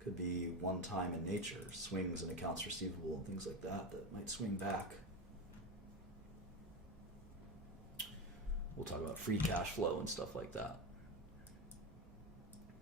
could be one-time in nature, swings in accounts receivable and things like that might swing back. We'll talk about free cash flow and stuff like that.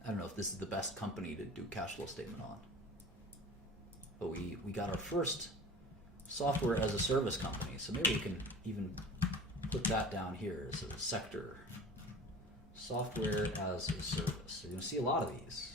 I don't know if this is the best company to do cash flow statement on. But we got our first software as a service company, so maybe we can even put that down here as a sector. Software as a service. You're going to see a lot of these.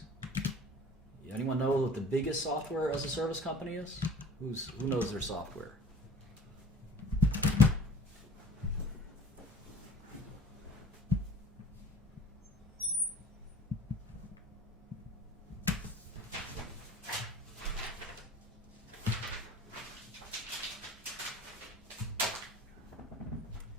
Anyone know what the biggest software as a service company is? Who knows their software?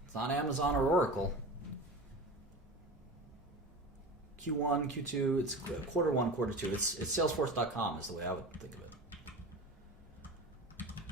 It's not Amazon or Oracle. Q1, Q2, it's quarter one, quarter two. It's Salesforce.com is the way I would think of it.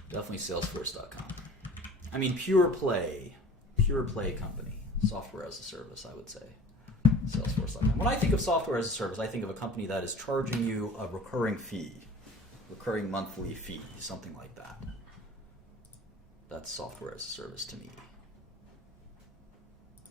Definitely Salesforce.com. I mean, pure play company. Software as a service, I would say. Salesforce.com. When I think of software as a service, I think of a company that is charging you a recurring monthly fee, something like that. That's software as a service to me.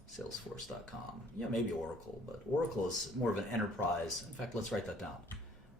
Salesforce.com. Yeah, maybe Oracle, but Oracle is more of an enterprise. In fact, let's write that down.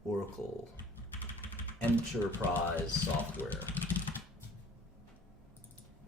Oracle Enterprise Software.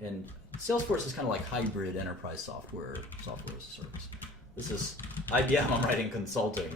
And Salesforce is kind of like hybrid enterprise software as a service. This is IBM, I'm writing consulting.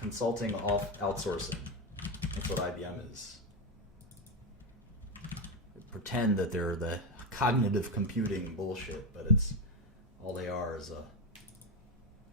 Consulting off outsourcing. That's what IBM is. Pretend that they're the cognitive computing bullshit, but it's all they are is a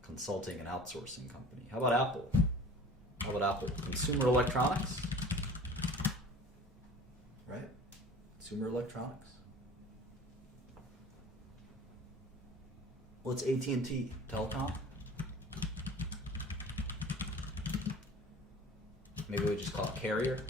consulting and outsourcing company. How about Apple? Consumer electronics? Right? Consumer electronics? What's AT&T? Telecom? Maybe we just call it carrier?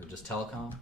Or just telecom?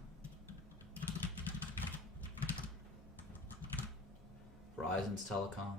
Verizon's telecom,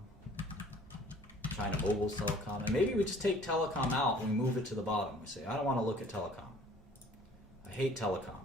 China Mobile's telecom, and maybe we just take telecom out and we move it to the bottom. We say, I don't want to look at telecom. I hate telecom.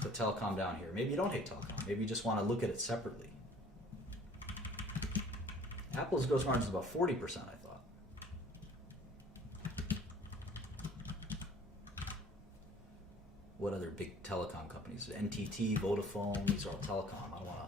Put telecom down here. Maybe you don't hate telecom. Maybe you just want to look at it separately. Apple's gross margin is about 40%, I thought. What other big telecom companies? NTT, Vodafone, these are all telecom. I don't want to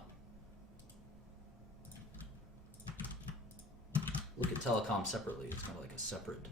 treat telecom separately. It's kind of like a separate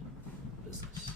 business.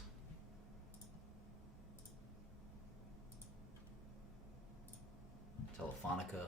Telefonica,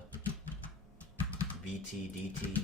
BT, DT.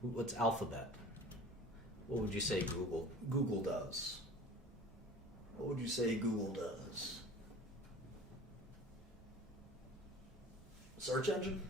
What's Alphabet? What would you say Google does? What would you say Google does? Search engine?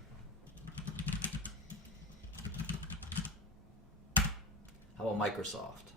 How about Microsoft?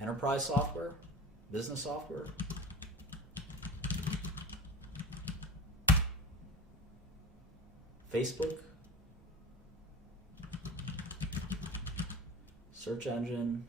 Enterprise software? Business software? Facebook? Search engine?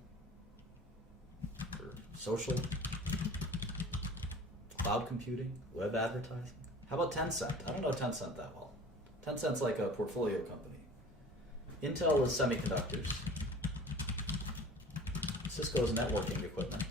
Or social? Cloud computing? Web advertising? How about Tencent? I don't know Tencent that well. Tencent's like a portfolio company. Intel is semiconductors. Cisco's networking equipment.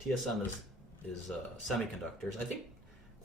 TSM is semiconductors. I think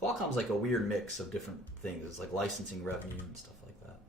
Qualcomm's like a weird mix of different things. It's like licensing revenue and stuff like that.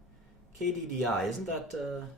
KDDI, isn't that a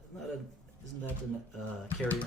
carrier?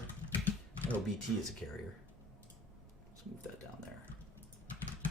I know BT is a carrier. Let's move that down there.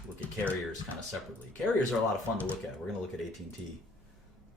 Look at carriers kind of separately. Carriers are a lot of fun to look at. We're going to look at AT&T.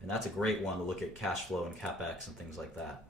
And that's a great one to look at cash flow and CapEx and things like that.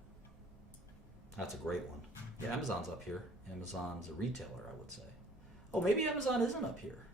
That's a great one. Yeah, Amazon's up here. Amazon's a retailer, I would say. Oh, maybe Amazon isn't up here.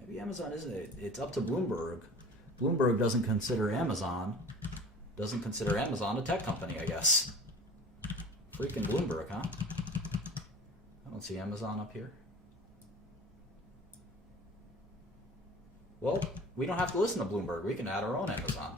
Maybe Amazon isn't. It's up to Bloomberg. Bloomberg doesn't consider Amazon a tech company, I guess. Freaking Bloomberg, huh? I don't see Amazon up here. Well, we don't have to listen to Bloomberg. We can add our own Amazon.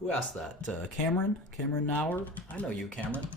Who asked that? Cameron? Cameron Nauer? I know you, Cameron.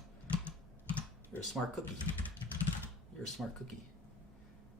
You're a smart cookie. You're a smart cookie.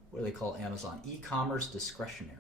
What do they call Amazon? E-commerce discretionary.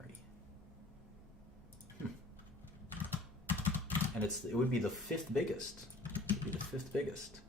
And it would be the fifth biggest. It would be the fifth biggest.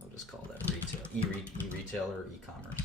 I'll just call that retail. E-retailer, e-commerce.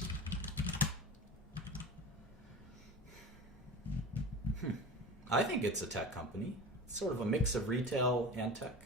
I think it's a tech company. It's sort of a mix of retail and tech.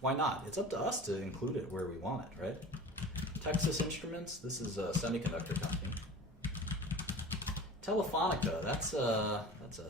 Why not? It's up to us to include it where we want it, right? Texas Instruments, this is a semiconductor company. Telefonica, that's a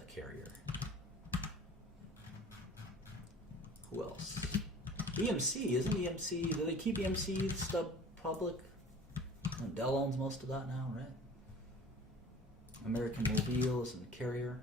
carrier. Who else? EMC, isn't EMC, do they keep EMC stuff public? Dell owns most of that now, right? American Mobile is a carrier.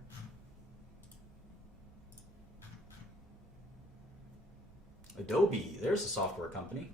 Adobe, there's a software company.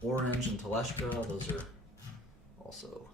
Orange and Telestra, those are also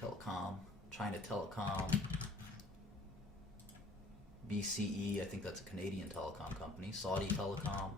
telecom. China Telecom. BCE, I think that's a Canadian telecom company. Saudi Telecom.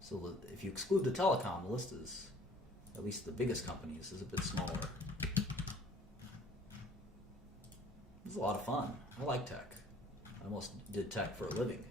So if you exclude the telecom, the list is, at least the biggest companies, is a bit smaller. It's a lot of fun. I like tech. I almost did tech for a living.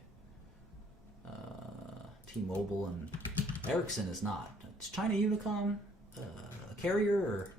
T-Mobile and Ericsson is not. Is China Unicom a carrier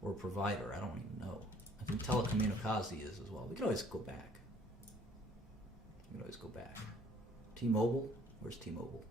or provider? I don't even know. I think Telecommunicazi is as well. We can always go back. T-Mobile? Where's T-Mobile?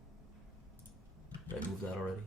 Did I move that already?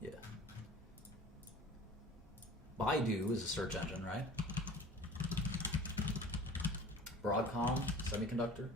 Yeah. Baidu is a search engine, right? Broadcom, semiconductor.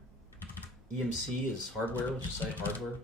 EMC is hardware, let's just say hardware.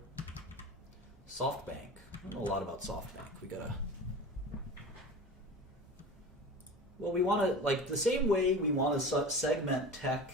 SoftBank. I don't know a lot about SoftBank. Well, we want to, like, the same way we want to segment tech,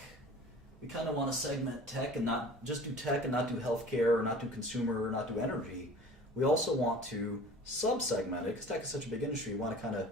we kind of want to segment tech and not just do tech and not do healthcare or not do consumer or not do energy. We also want to sub-segment it, because tech is such a big industry, we want to kind of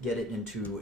get it into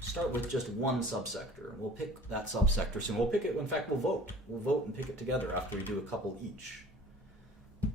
start with just one subsector. We'll pick that subsector soon. We'll pick it, in fact, we'll vote. We'll vote and pick it together after we do a couple each.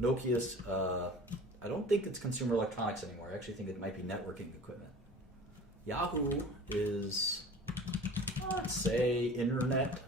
Nokia's, I don't think it's consumer electronics anymore. I actually think it might be networking equipment. Yahoo is, Let's say internet.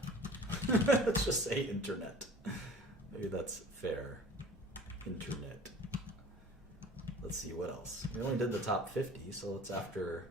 Let's just say internet. Maybe that's fair. Internet. Let's see what else. We only did the top 50, so it's after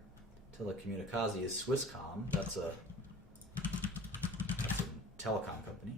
Telecomunicatie is Swisscom. That's a telecom company.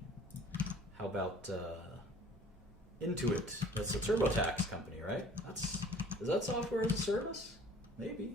How about Intuit? That's a TurboTax company, right? Is that software as a service? Maybe.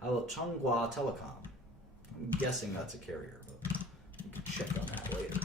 How about Changhua Telecom? I'm guessing that's a carrier, but you can check on that later.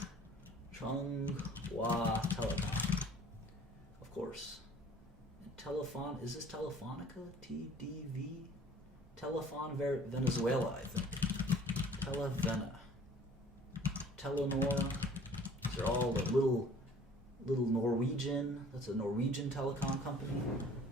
Changhua Telecom, of course. And is this Telefonica? TDV? Telefon Venezuela, I think. Televena. Telenor. These are all the little Norwegian. That's a Norwegian telecom company.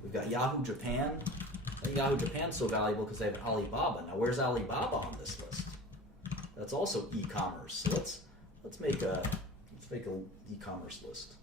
We've got Yahoo Japan. I think Yahoo Japan's so valuable because they have Alibaba. Now, where's Alibaba on this list? That's also e-commerce. So let's make a e-commerce list.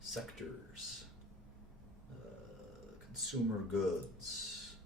Sectors. Consumer goods,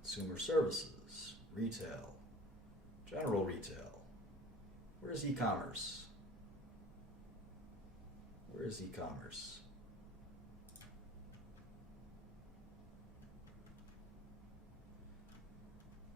consumer services, retail, general retail. Where's e-commerce? Where's e-commerce?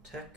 Tech,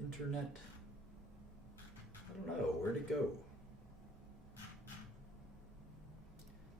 internet. I don't know, where'd it go?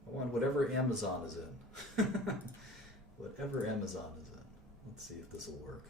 I want whatever Amazon is in. Whatever Amazon is in. Let's see if this will work.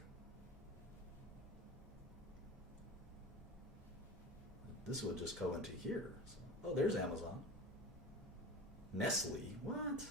This would just go into here. So, oh, there's Amazon. Nestle. What?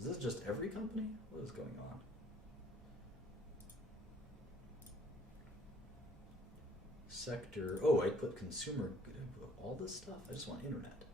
Is this just every company? What is going on? Sector. Oh, I put consumer. All this stuff? I just want internet.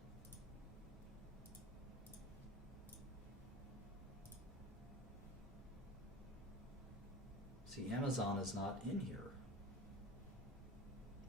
See, Amazon is not in here.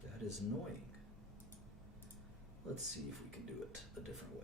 That is annoying. Let's see if we can do it a different way.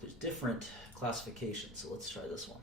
There's different classifications, so let's try this one.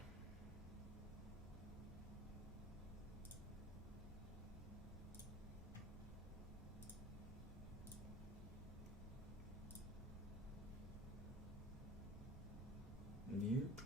Mute.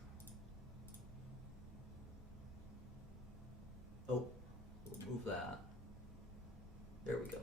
Oh, we'll move that. There we go.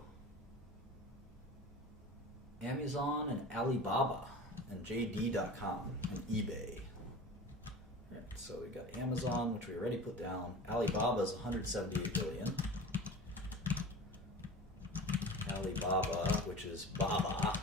Amazon and Alibaba and JD.com and eBay. Right, so we got Amazon, which we already put down. Alibaba is 178 billion. Alibaba, which is Baba,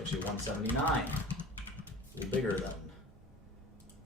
actually 179. A little bigger than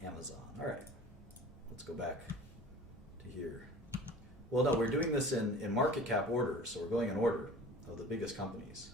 Amazon. All right, let's go back to here. Well, no, we're doing this in market cap order, so we're going in order of the biggest companies.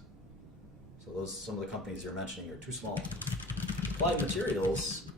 So some of the companies you're mentioning are too small. Applied Materials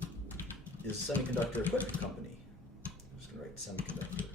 is a semiconductor equipment company. I'm just going to write semiconductor.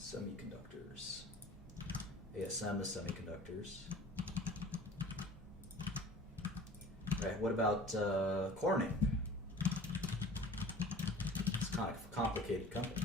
Semiconductors. ASM is semiconductors. Right, what about Corning? It's kind of a complicated company.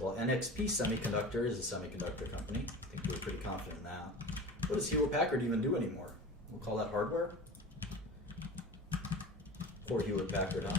Well, NXP Semiconductor is a semiconductor company. I think we're pretty confident in that. What does Hewlett-Packard even do anymore? We'll call that hardware? Poor Hewlett-Packard, huh?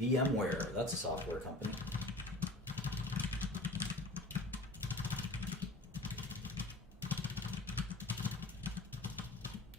VMware, that's a software company.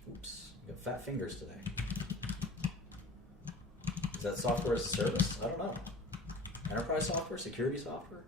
Oops, we got fat fingers today. Is that software as a service? I don't know. Enterprise software, security software?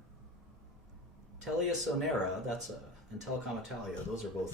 Telia Sonera, that's and Telecom Italia, those are both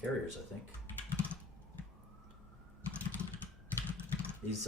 carriers, I think. These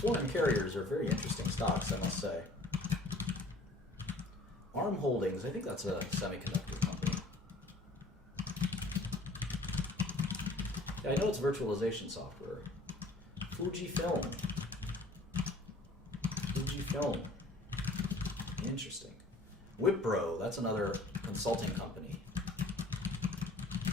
foreign carriers are very interesting stocks, I must say. ARM Holdings, I think that's a semiconductor company. Yeah, I know it's virtualization software. Fujifilm. Fujifilm. Interesting. Wipro, that's another consulting company.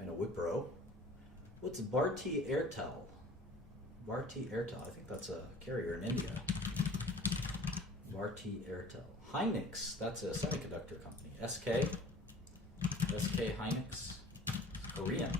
I know Wipro. What's Bharti Airtel? Bharti Airtel, I think that's a carrier in India. Bharti Airtel. Hynix, that's a semiconductor company. SK Hynix, Korean.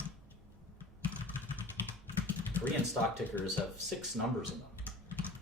Korean stock tickers have 6 numbers in them.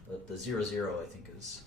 But the 00 I think is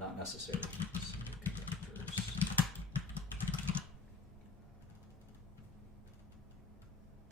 not necessary. Semiconductors.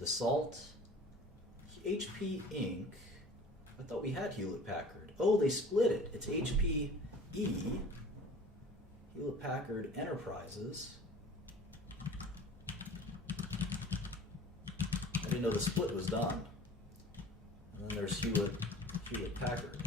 Dassault, HP Inc. I thought we had Hewlett Packard. Oh, they split it. It's HPE, Hewlett Packard Enterprises. I didn't know the split was done. And then there's Hewlett Packard.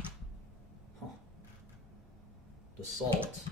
Huh. Dassault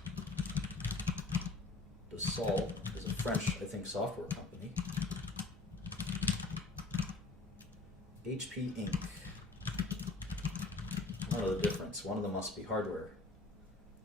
is a French, I think, software company. HP Inc. I don't know the difference. One of them must be hardware.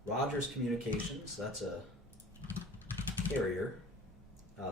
Rogers Communications, that's a carrier.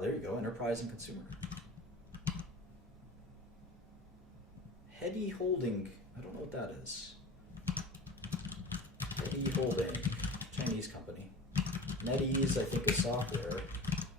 There you go, enterprise and consumer. Hedy Holding, I don't know what that is. Hedy Holding, Chinese company. NetEase, I think, is software.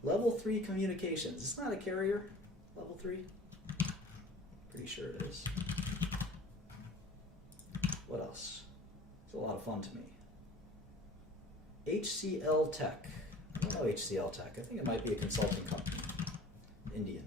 Level 3 Communications, it's not a carrier, Level 3? Pretty sure it is. What else? It's a lot of fun to me. HCL Tech. I don't know HCL Tech. I think it might be a consulting company. Indian.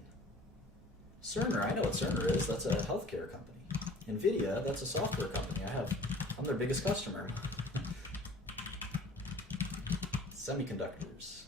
Cerner. I know what Cerner is. That's a healthcare company. NVIDIA. That's a software company. I'm their biggest customer. Semiconductors.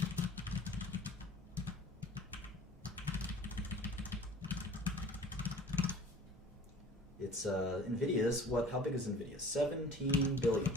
It's NVIDIA's, how big is NVIDIA? 17 billion.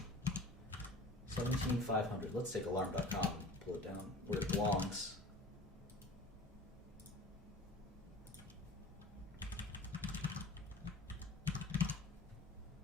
17,500. Let's take alarm.com and pull it down where it belongs.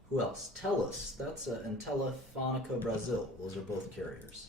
Who else? TELUS. That's and Telefónica Brazil. Those are both carriers.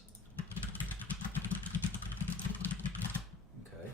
Okay.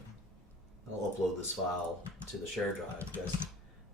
I'll upload this file to the share drive. You guys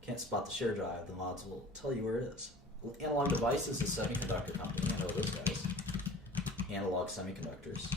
can't spot the share drive. The mods will tell you where it is. Analog Devices is a semiconductor company. I know those guys. Analog Semiconductors.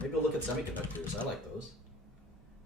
Maybe we'll look at semiconductors. I like those.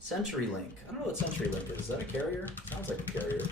CenturyLink. I don't know what CenturyLink is. Is that a carrier? Sounds like a carrier.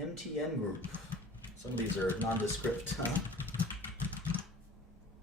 MTN Group. Some of these are nondescript.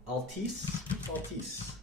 Altice. What's Altice?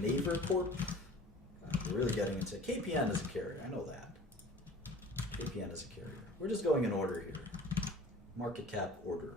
Naver Corp. God, we're really getting into KPN as a carrier. I know that. KPN as a carrier. We're just going in order here. Market cap order.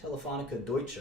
Telefonica Deutsche.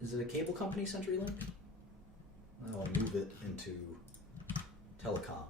Is it a cable company, CenturyLink? I'll move it into telecom.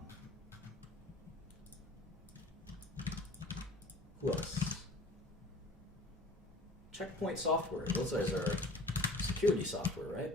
Who else? Checkpoint Software. Those guys are security software, right?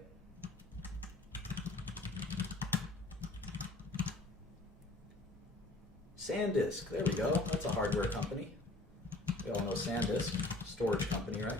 SanDisk. There we go. That's a hardware company. We all know SanDisk. Storage company, right?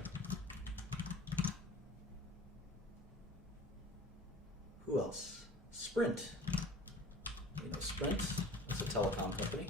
Who else? Sprint. You know Sprint. That's a telecom company.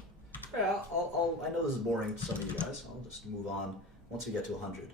Yeah, I know this is boring to some of you guys. I'll just move on once we get to 100.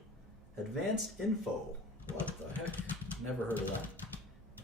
Advanced Info. What the heck? Never heard of that.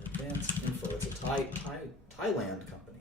Advanced Info. It's a Thailand company.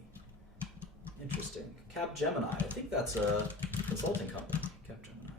Interesting. Capgemini. I think that's a consulting company. Capgemini.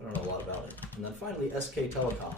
I don't know a lot about it. And then finally, SK Telecom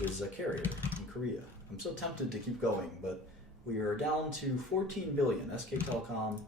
is a carrier in Korea. I'm so tempted to keep going, but we are down to 14 billion. SK Telecom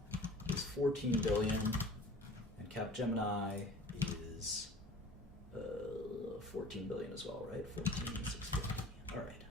is 14 billion, and Capgemini is 14 billion as well, right? 14,650. All right.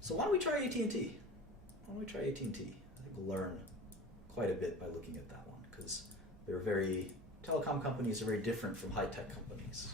So why don't we try AT&T? don't we try AT&T? I think we'll learn quite a bit by looking at that one, because telecom companies are very different from high-tech companies.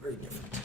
Very different.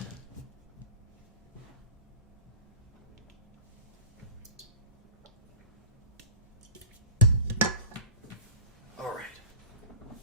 All right,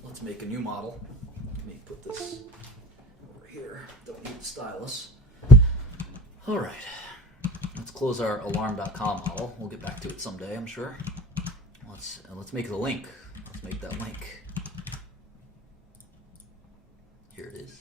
let's make a new model. Let me put this over here. Don't need the stylus. All right, let's close our alarm.com model. We'll get back to it someday, I'm sure. Let's make the link. Let's make that link. Here it is.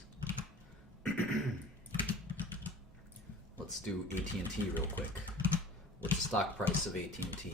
Let's do AT&T real quick. What's the stock price of AT&T?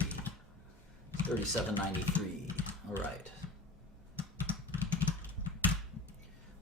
It's $37.93. All right.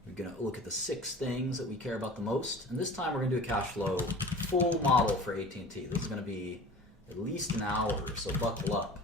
We're going to look at the 6 things that we care about the most. And this time we're going to do a cash flow full model for AT&T. This is going to be at least an hour, so buckle up.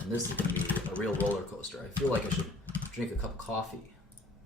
And this is going to be a real roller coaster. I feel like I should drink a cup of coffee.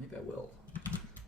Maybe I will.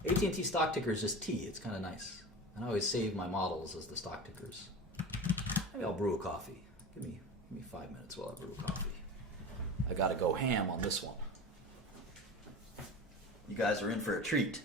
AT&T stock ticker is just T. It's kind of nice. And I always save my models as the stock tickers. Maybe I'll brew a coffee. Give me 5 minutes while I brew a coffee. I got to go ham on this one. You guys are in for a treat.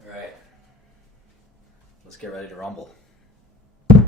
All right. Let's get ready to rumble. I'm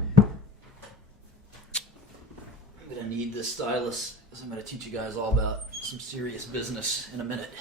going to need this stylus because I'm going to teach you guys all about some serious business in a minute.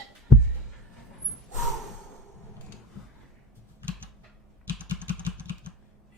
All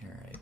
right.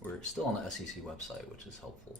We're still on the SEC website, which is helpful.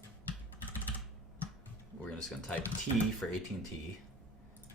We're just going to type T for AT&T.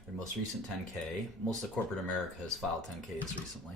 Their most recent 10K. Most of corporate America has filed 10Ks recently.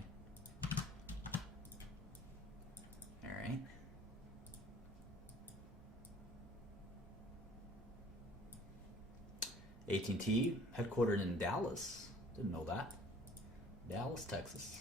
All right. AT&T, headquartered in Dallas. Didn't know that. Dallas, Texas.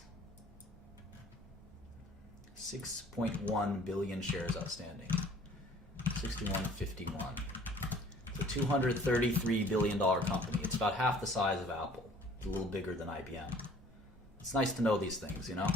6.1 billion shares outstanding. 61.51. It's a $233 billion company. It's about half the size of Apple. It's a little bigger than IBM. It's nice to know these things, you know?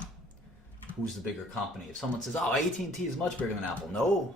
Who's the bigger company? If someone says, oh, AT&T is much bigger than Apple. No.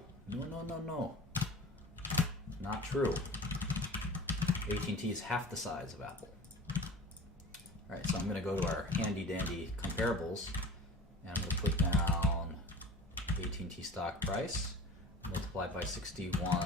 Not true. AT&T is half the size of Apple. All right, so I'm going to go to our handy-dandy comparables, and I'm going to put down AT&T stock price, multiplied by 61.51.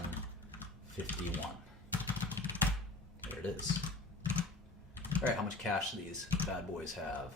There it is. All right, how much cash do these bad boys have?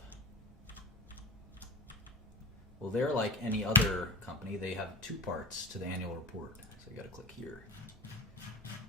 Well, they're like any other company. They have two parts to the annual report. So you got to click here.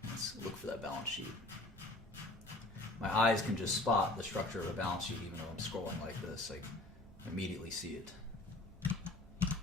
Let's look for that balance sheet. My eyes can just spot the structure of a balance sheet even though I'm scrolling like this. I immediately see it.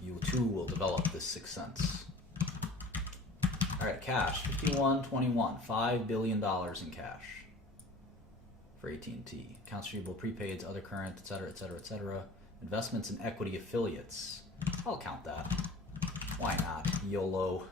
You too will develop this sixth sense. All right, cash, 5121, $5 billion in cash for AT&T. Accounts receivable, prepaids, other current, et cetera, et cetera, et cetera. Investments in equity affiliates. I'll count that. Why not? YOLO.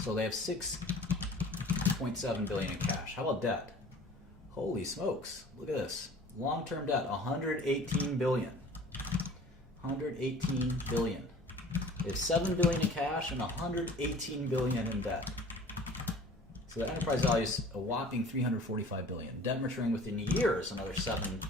So they have $6.7 billion in cash. How about debt? Holy smokes. Look at this. Long-term debt, $118 billion. $118 billion. They have $7 billion in cash and $118 billion in debt. So the enterprise value is a whopping $345 billion. Debt maturing within a year is another $7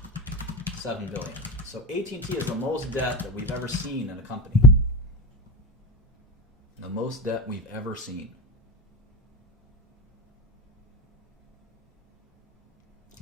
billion. So AT&T is the most debt that we've ever seen in a company. The most debt we've ever seen.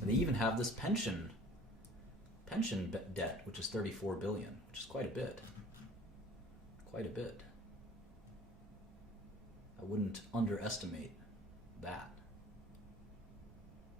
And they even have this pension debt, which is $34 billion, which is quite a bit. Quite a bit. I wouldn't underestimate that.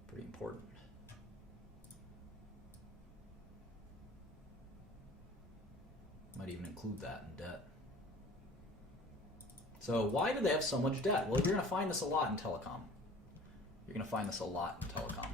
Pretty important. Might even include that in debt. So why do they have so much debt? Well, you're going to find this a lot in telecom. You're going to find this a lot in telecom.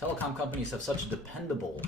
Telecom companies have such dependable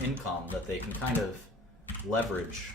income that they can kind of leverage.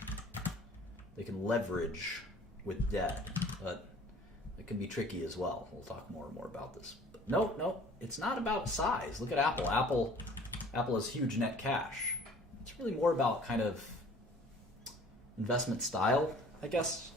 They can leverage with debt, but it can be tricky as well. We'll talk more and more about this. But no, it's not about size. Look at Apple. Apple has huge net cash. It's really more about kind of investment style, I guess.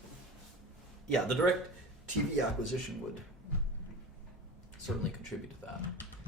Yeah, the direct TV acquisition would certainly contribute to that.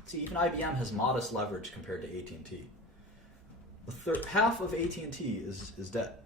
See, even IBM has modest leverage compared to AT&T. Half of AT&T is debt.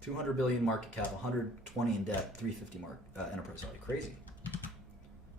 200 billion market cap, 120 in debt, 350 enterprise value. Crazy.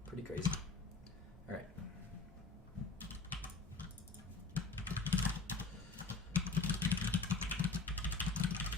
Pretty crazy. All right.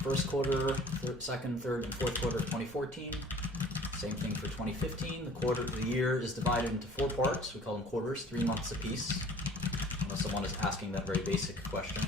First quarter, second, third, and fourth quarter of 2014. Same thing for 2015. The year is divided into 4 parts. We call them quarters, 3 months apiece. Unless someone is asking that very basic question.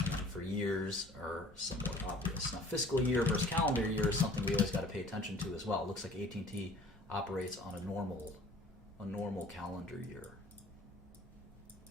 And then for years are somewhat obvious. Now, fiscal year versus calendar year is something we always got to pay attention to as well. It looks like AT&T operates on a normal calendar year.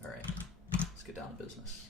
All right, let's get down to business.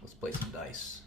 Let's play some dice.